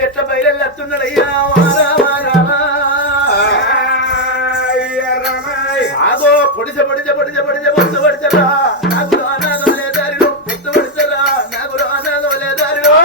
ఎట్లా బయలుతున్నాడయ్యా ఆగో పొడిచ పొడిచ పొడిచ పొడిచ పొడిచ పొడిచరా నాకు అనాగం లేదారిలో పొత్తు పొడిచరా నాకు అనాగం లేదారిలో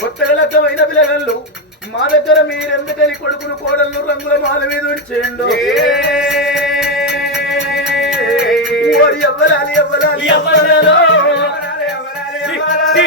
కొత్తగా లగ్గమైన పిల్లలు మా దగ్గర మీరెందుకని కొడుకును కోడళ్ళు రంగుల మాల మీద ఉంచేయండు ఎవ్వరాలి ఎవ్వరాలి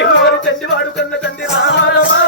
ఎవరు తండ్రి వాడు కన్న తండ్రి రామారమా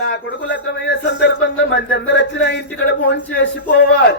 నా కొడుకు లగ్గమైన సందర్భంగా మంది అందరు వచ్చిన ఇంటికడ ఫోన్ చేసిపోవాలి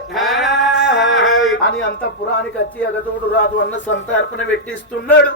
అని అంత పురానికి వచ్చి అగతోడు రాదు అన్న సంతర్పణ పెట్టిస్తున్నాడు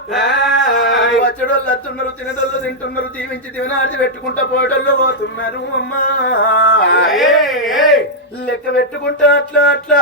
వచ్చేటోళ్ళు వస్తున్నారు తినేటోళ్ళు తింటున్నారు దీవించి దీవనాటి పెట్టుకుంటా పోయేటోళ్ళు పోతున్నారు అమ్మా లెక్క పెట్టుకుంటా అట్లా అట్లా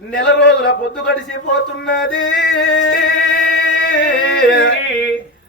నెల రోజుల పొద్దు గడిచిపోతున్నది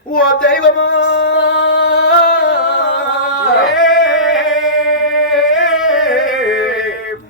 ఓ దైవమా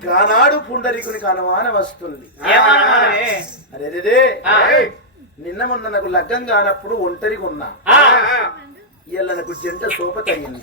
కానాడు పుండరీకునికి అనుమానం వస్తుంది అరే నిన్న మొన్న నాకు లగ్గం కానప్పుడు ఒంటరిగా ఉన్నా ఇలా నాకు జంట సోపత అయింది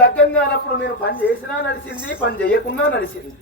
లగ్గం కానప్పుడు నేను పని చేసినా నడిచింది పని చేయకున్నా నడిచింది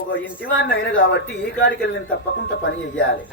ఒక ఇంటి వాడిని అయినా కాబట్టి ఈ కాడికి వెళ్ళి నేను తప్పకుండా పని చెయ్యాలి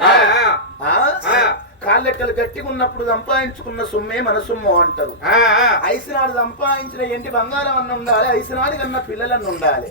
కాళ్ళెక్కలు గట్టిగా ఉన్నప్పుడు సంపాదించుకున్న సొమ్మే మన సొమ్ము అంటారు. ఐసునాడు సంపాదించిన ఎంటి బంగారం అన్న ఉండాలి, ఐసునాడు కన్నా పిల్లలన్న ఉండాలి.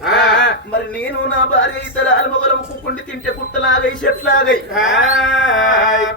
మరి నేను నా భార్య ఇతరాలు మొగలు ముక్కుండి తింటే కుట్టలాగై చెట్లాగై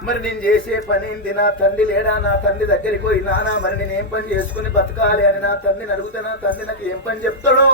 మరి నేను చేసే పని ఏంది? నా తండ్రి లేడా? నా తండ్రి దగ్గరికి పోయి నానా మరి నేను ఏం పని చేసుకుని బతకాలి అని నా తండ్రిని అడిగితే నా తండ్రి నాకు ఏం పని చెప్తాడు?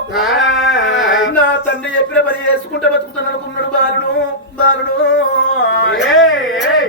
నా తండ్రి చెప్పిన పని చేసుకుంటే బతుకుతాను అనుకున్నాడు బాలుడు.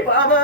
బాబా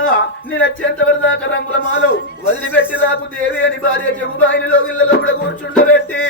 నేను వచ్చేంత వరకు దాకా రంగుల మాలు వదిలిపెట్టి రాకు దేవి అని భార్య జగుబాయిలో ఇళ్ళలో కూడా కూర్చుండబెట్టి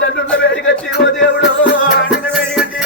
తండ్రున్న వేడికొచ్చి ఓ దేవుడు తండ్రున్న వేడికొచ్చి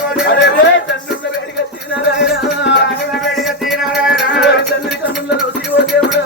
తండ్రి కన్నులలో ఓ దేవుడు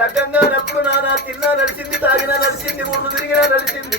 లగ్గంగానప్పుడు నానా తిన్నా నడిచింది, తాగినా నడిచింది, ఊళ్ళు తిరిగినా నడిచింది.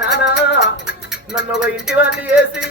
నానా నన్ను ఒక ఇంటి వాడిని చేసి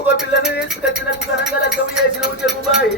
ఒక పిల్లని తీసుకొచ్చిన ఘనంగా లగ్గం చేసి నువ్వు చెప్పు బాయి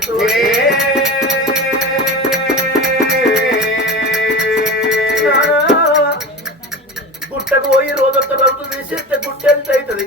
గుట్టకు పోయి రోజొక్క రౌతు తీసేస్తే గుట్ట ఎంత అవుతుంది?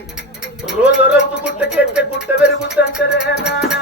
రోజు రౌతు గుట్టకెత్తే గుట్ట పెరుగుతుంటారే నానా.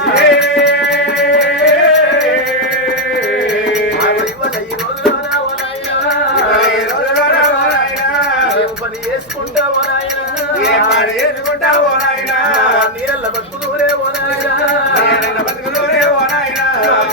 పని చేసుకుంటావో నాయన, నీళ్ళ బతుకుదూరే ఓ నాయన,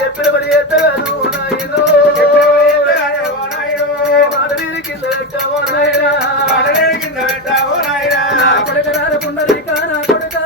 చెప్పిన పని చేస్తాను నాయన, మాడవీరి కింద పెట్టావో నాయన, పుండరీక నా కొడుక,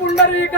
పుండరీక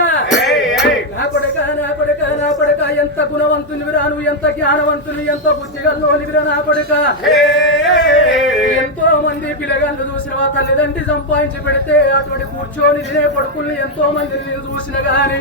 నా కొడుక ఎంత గుణవంతునివిరా నువ్వు, ఎంత జ్ఞానవంతుని, ఎంత బుద్ధిగల్లోనివిరా నా కొడుక. ఎంతో మంది పిల్లగాళ్ళు చూసిన తల్లిదండ్రి సంపాదించి పెడితే అటువంటి కూర్చొని తినే కొడుకుల్ని ఎంతో మందిని నేను చూసిన గాని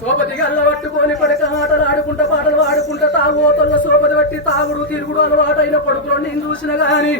సోపతి గల్ల పట్టుకొని కొడుక ఆటలు ఆడుకుంటా పాటలు ఆడుకుంటా తాగుతల సోపతి పట్టి తాగుడు తిరుగుడు అలవాటైన కొడుకులు నేను చూసిన గాని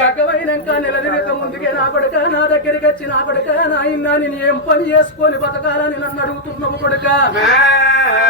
లగ్గమైనాక నిలదినక ముందుకే నా కొడుక నా దగ్గరికి వచ్చి నా కొడుక నాయన నేను ఏం పని చేసుకొని బతకాలని నన్ను అడుగుతున్నావు కొడుక.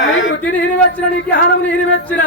నీ బుద్ధి నేను వచ్చిన, నీ జ్ఞానం నేను వచ్చిన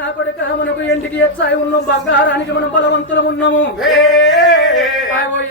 నా కొడుక మనకు ఎంటికి ఎచ్చాయి ఉన్నాం, బంగారానికి మనం బలవంతులం ఉన్నాము.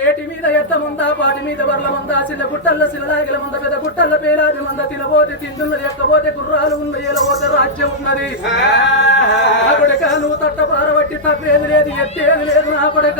ఏటి మీద ఎత్తముందా, పాటి మీద బర్ల మందా, చిన్న గుట్టల్ల శిలలాగిల మంద, పెద్ద గుట్టల్ల పేలాది మంద, తినబోతే తింటున్నది, ఎక్కబోతే గుర్రాలు ఉన్నది, ఎలబోతే రాజ్యం ఉన్నది. నా కొడుక నువ్వు తట్ట పారబట్టి తప్పేది లేదు, ఎత్తేది లేదు నా కొడుక.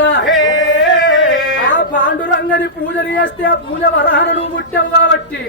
ఆ పాండురంగని పూజలు చేస్తే ఆ పూజ వరహన నువ్వు పుట్టావు కాబట్టి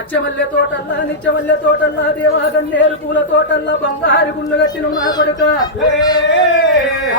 అచ్చమల్లె తోటల్లా, నిత్యమల్లె తోటల్లా, దేవాగన్నేరు పూల తోటల్లా బంగారు గుళ్ళు కట్టిన నా కొడుక.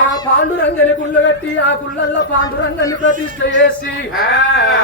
ఆ పాండురంగని గుళ్ళు కట్టి ఆ గుళ్ళల్లో పాండురంగని ప్రతిష్ఠ చేసి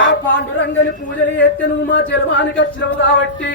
ఆ పాండురంగని పూజలు చేస్తే నువ్వు మా జన్మానికి వచ్చినవు కాబట్టి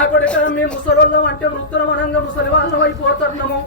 ఆ కొడుక మేము ముసలోళ్ళం అంటే వృత్తులమనంగా ముసలి వాళ్ళం అయిపోతున్నాము.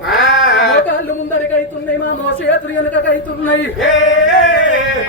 మోకాళ్ళు ముందరికైతున్నాయి, మా మోసేతులు వెనుకైతున్నాయి.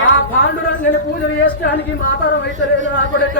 ఆ పాండురంగని పూజలు చేయడానికి మాతరం అయితే లేదు నా కొడుక.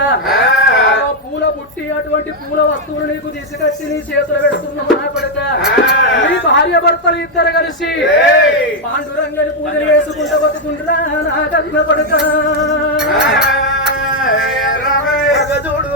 పూల బుట్టి అటువంటి పూల వస్తువులు నీకు తీసుకొచ్చి నీ చేతులు పెడుతున్నాము నా కొడుక. నీ భార్య భర్తలు ఇద్దరు కలిసి పాండురంగని పూజలు చేసుకుంటూ బతుకుంటున్నా నా కన్న కొడుక. చూడు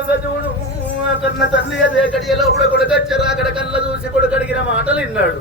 కన్న తల్లి అదే కడియలో కూడా కొడుకొచ్చారు, అక్కడ కళ్ళ చూసి కొడుకడిగిన మాటలు విన్నాడు.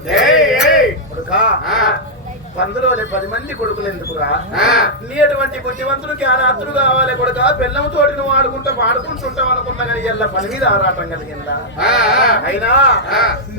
కొడుకా పందులోలే 10 మంది కొడుకులు ఎందుకురా? నీ అటువంటి బుద్ధివంతులు జ్ఞానార్థులు కావాలి కొడుక. బెల్లం తోటి నువ్వు ఆడుకుంటా పాడుకుంటుంటావు అనుకున్నా కానీ ఇలా పని మీద ఆరాటం కలిగిందా? అయినా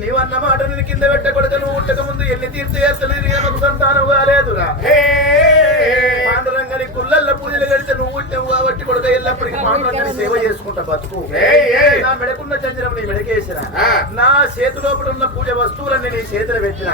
నీవన్న మాట నేను కింద పెట్ట కొడుక. నువ్వు ఉట్టక ముందు ఎన్ని తీర్థయాత్రలు సంతానం కాలేదురా. పాండురంగని గుళ్ళల్లో పూజలు గడితే నువ్వు ఉట్టావు కాబట్టి కొడుక ఎల్లప్పటికీ పాండురంగని సేవ చేసుకుంటా బతుకు. నా మెడకున్న చంద్రం నీ మెడకేసిన, నా చేతిలోపల ఉన్న పూజ వస్తువులన్నీ నీ చేతులు పెట్టిన,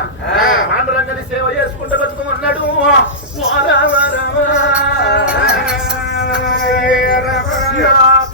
పాండురంగని సేవ చేసుకుంటా బతుకమన్నాడు.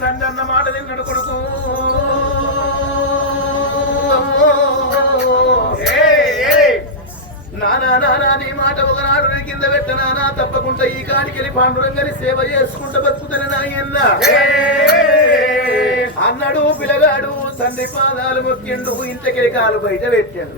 తండ్రి అన్న మాట నిన్నడు కొడుకు. నానా నానా నీ మాట ఒకనాడు నీ కింద పెట్టనానా తప్పకుండా ఈ కాడికెళ్ళి పాండురంగని సేవ చేసుకుంటూ బతుకుతాను నాయన్న అన్నాడు పిల్లగాడు తండ్రి పాదాలు మొక్కిండు ఇంతకే కాలు బయట పెట్టాడు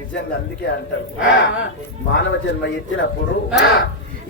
నిజంగా అందుకే అంటారు మానవ జన్మ ఎత్తినప్పుడు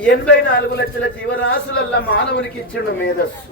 84 లక్షల జీవరాశులల్లా మానవునికి ఇచ్చిండు మేధస్సు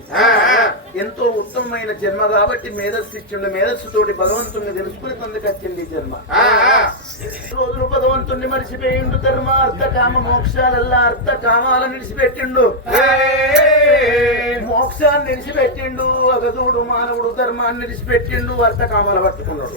ఎంతో ఉత్తమమైన జన్మ కాబట్టి మేధస్సు ఇచ్చిండు మేధస్సు తోటి భగవంతుని తెలుసుకుని తొందరకొచ్చింది ఈ జన్మ రోజులు భగవంతుణ్ణి మరిచిపోయిండు ధర్మ అర్థ కామ మోక్షాలల్లా అర్థ కామాలను నిడిచిపెట్టిండు మోక్షాన్ని నిడిచిపెట్టిండు అగదుడు మానవుడు ధర్మాన్ని నిడిచిపెట్టిండు అర్థ కామాలు పట్టుకున్నాడు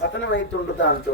పతనమైతుండు దాంతో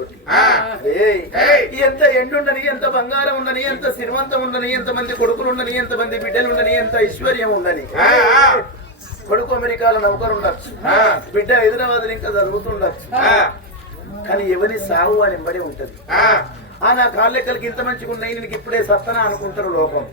ఎంత ఎండుండని ఎంత బంగారం ఉండని ఎంత శ్రీమంతం ఉండని ఎంత మంది కొడుకులు ఉండని ఎంత మంది బిడ్డలు ఉండని ఎంత ఐశ్వర్యం ఉండని కొడుకు అమెరికాలో నౌకరు ఉండొచ్చు బిడ్డ హైదరాబాద్ ఇంకా జరుగుతుండొచ్చు కానీ ఎవరి సాగు అని ఎంబడి ఉంటది నా కాళ్ళెక్కలకి ఇంత మంచిగా ఉన్నాయి నేను ఇప్పుడే సత్తనా అనుకుంటారు లోకం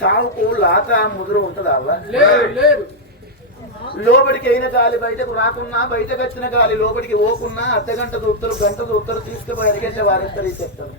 సాగుకు లాత ముదురు ఉంటదా లేదు లోపలికి అయిన గాలి బయటకు రాకున్నా బయటకు వచ్చిన గాలి లోపలికి పోకున్నా అర్ధగంట దూత్తరు గంట దూత్తరు తీసుకుపోయి అడిగేట వారెత్తరు చెప్తారు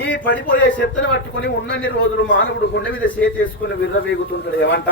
ఈ పడిపోయే చెత్తను పట్టుకుని ఉన్నన్ని రోజులు మానవుడు గుండె మీద చేతేసుకుని విర్రవీగుతుంటాడు ఏమంట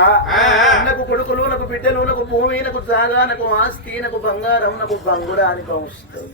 నాకు కొడుకులు నాకు బిడ్డలు నాకు భూమి నాకు జాగా నాకు ఆస్తి నాకు బంగారం నాకు బంగురానికి అవసరం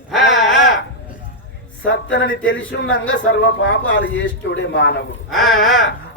సత్తనని తెలిసి ఉండగా సర్వ పాపాలు చేసేటోడే మానవుడు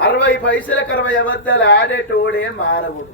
60 పైసలకు 60 అబద్ధాలు ఆడేటోడే మానవుడు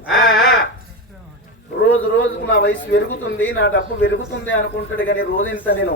రోజు రోజుకు నా వయసు పెరుగుతుంది నా డబ్బు పెరుగుతుంది అనుకుంటాడు కానీ రోజంత నేను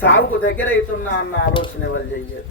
సాగుకు దగ్గర అవుతున్నా అన్న ఆలోచన ఎవరు చెయ్యరు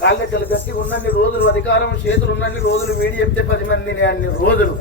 కాళ్ళెక్కలు గట్టి ఉన్నన్ని రోజులు అధికారం చేతులు ఉన్నన్ని రోజులు వీడి చెప్తే 10 మందిని అన్ని రోజులు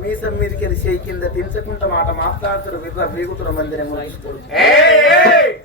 మీసం మీదకి వెళ్ళి చేయి కింద దించకుండా మాట మాట్లాడుతారు వీగుతున్న మందిని ముగిస్తారు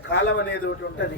కాలం అనేది ఒకటి ఉంటది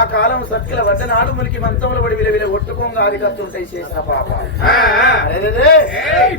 ఆ కాలం సత్కిల వడ్డనాడు ములికి మంచంలో పడి విలవిల ఒట్టుకోంగా ఆరికత్తుంటాయి చేసిన పాప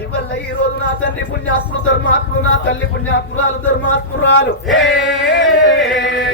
ఇవల్ల ఈ రోజు నా తండ్రి పుణ్యాత్ములు ధర్మాత్ములు నా తల్లి పుణ్యాత్మురాలు ధర్మాత్మురాలు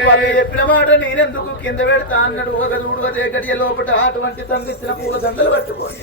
వాళ్ళు చెప్పిన మాట నేనెందుకు కింద పెడతా అన్నాడు ఒక చూడుగా గడియ లోపల అటువంటి తండ్రి ఇచ్చిన పూల దండలు పట్టుకోండి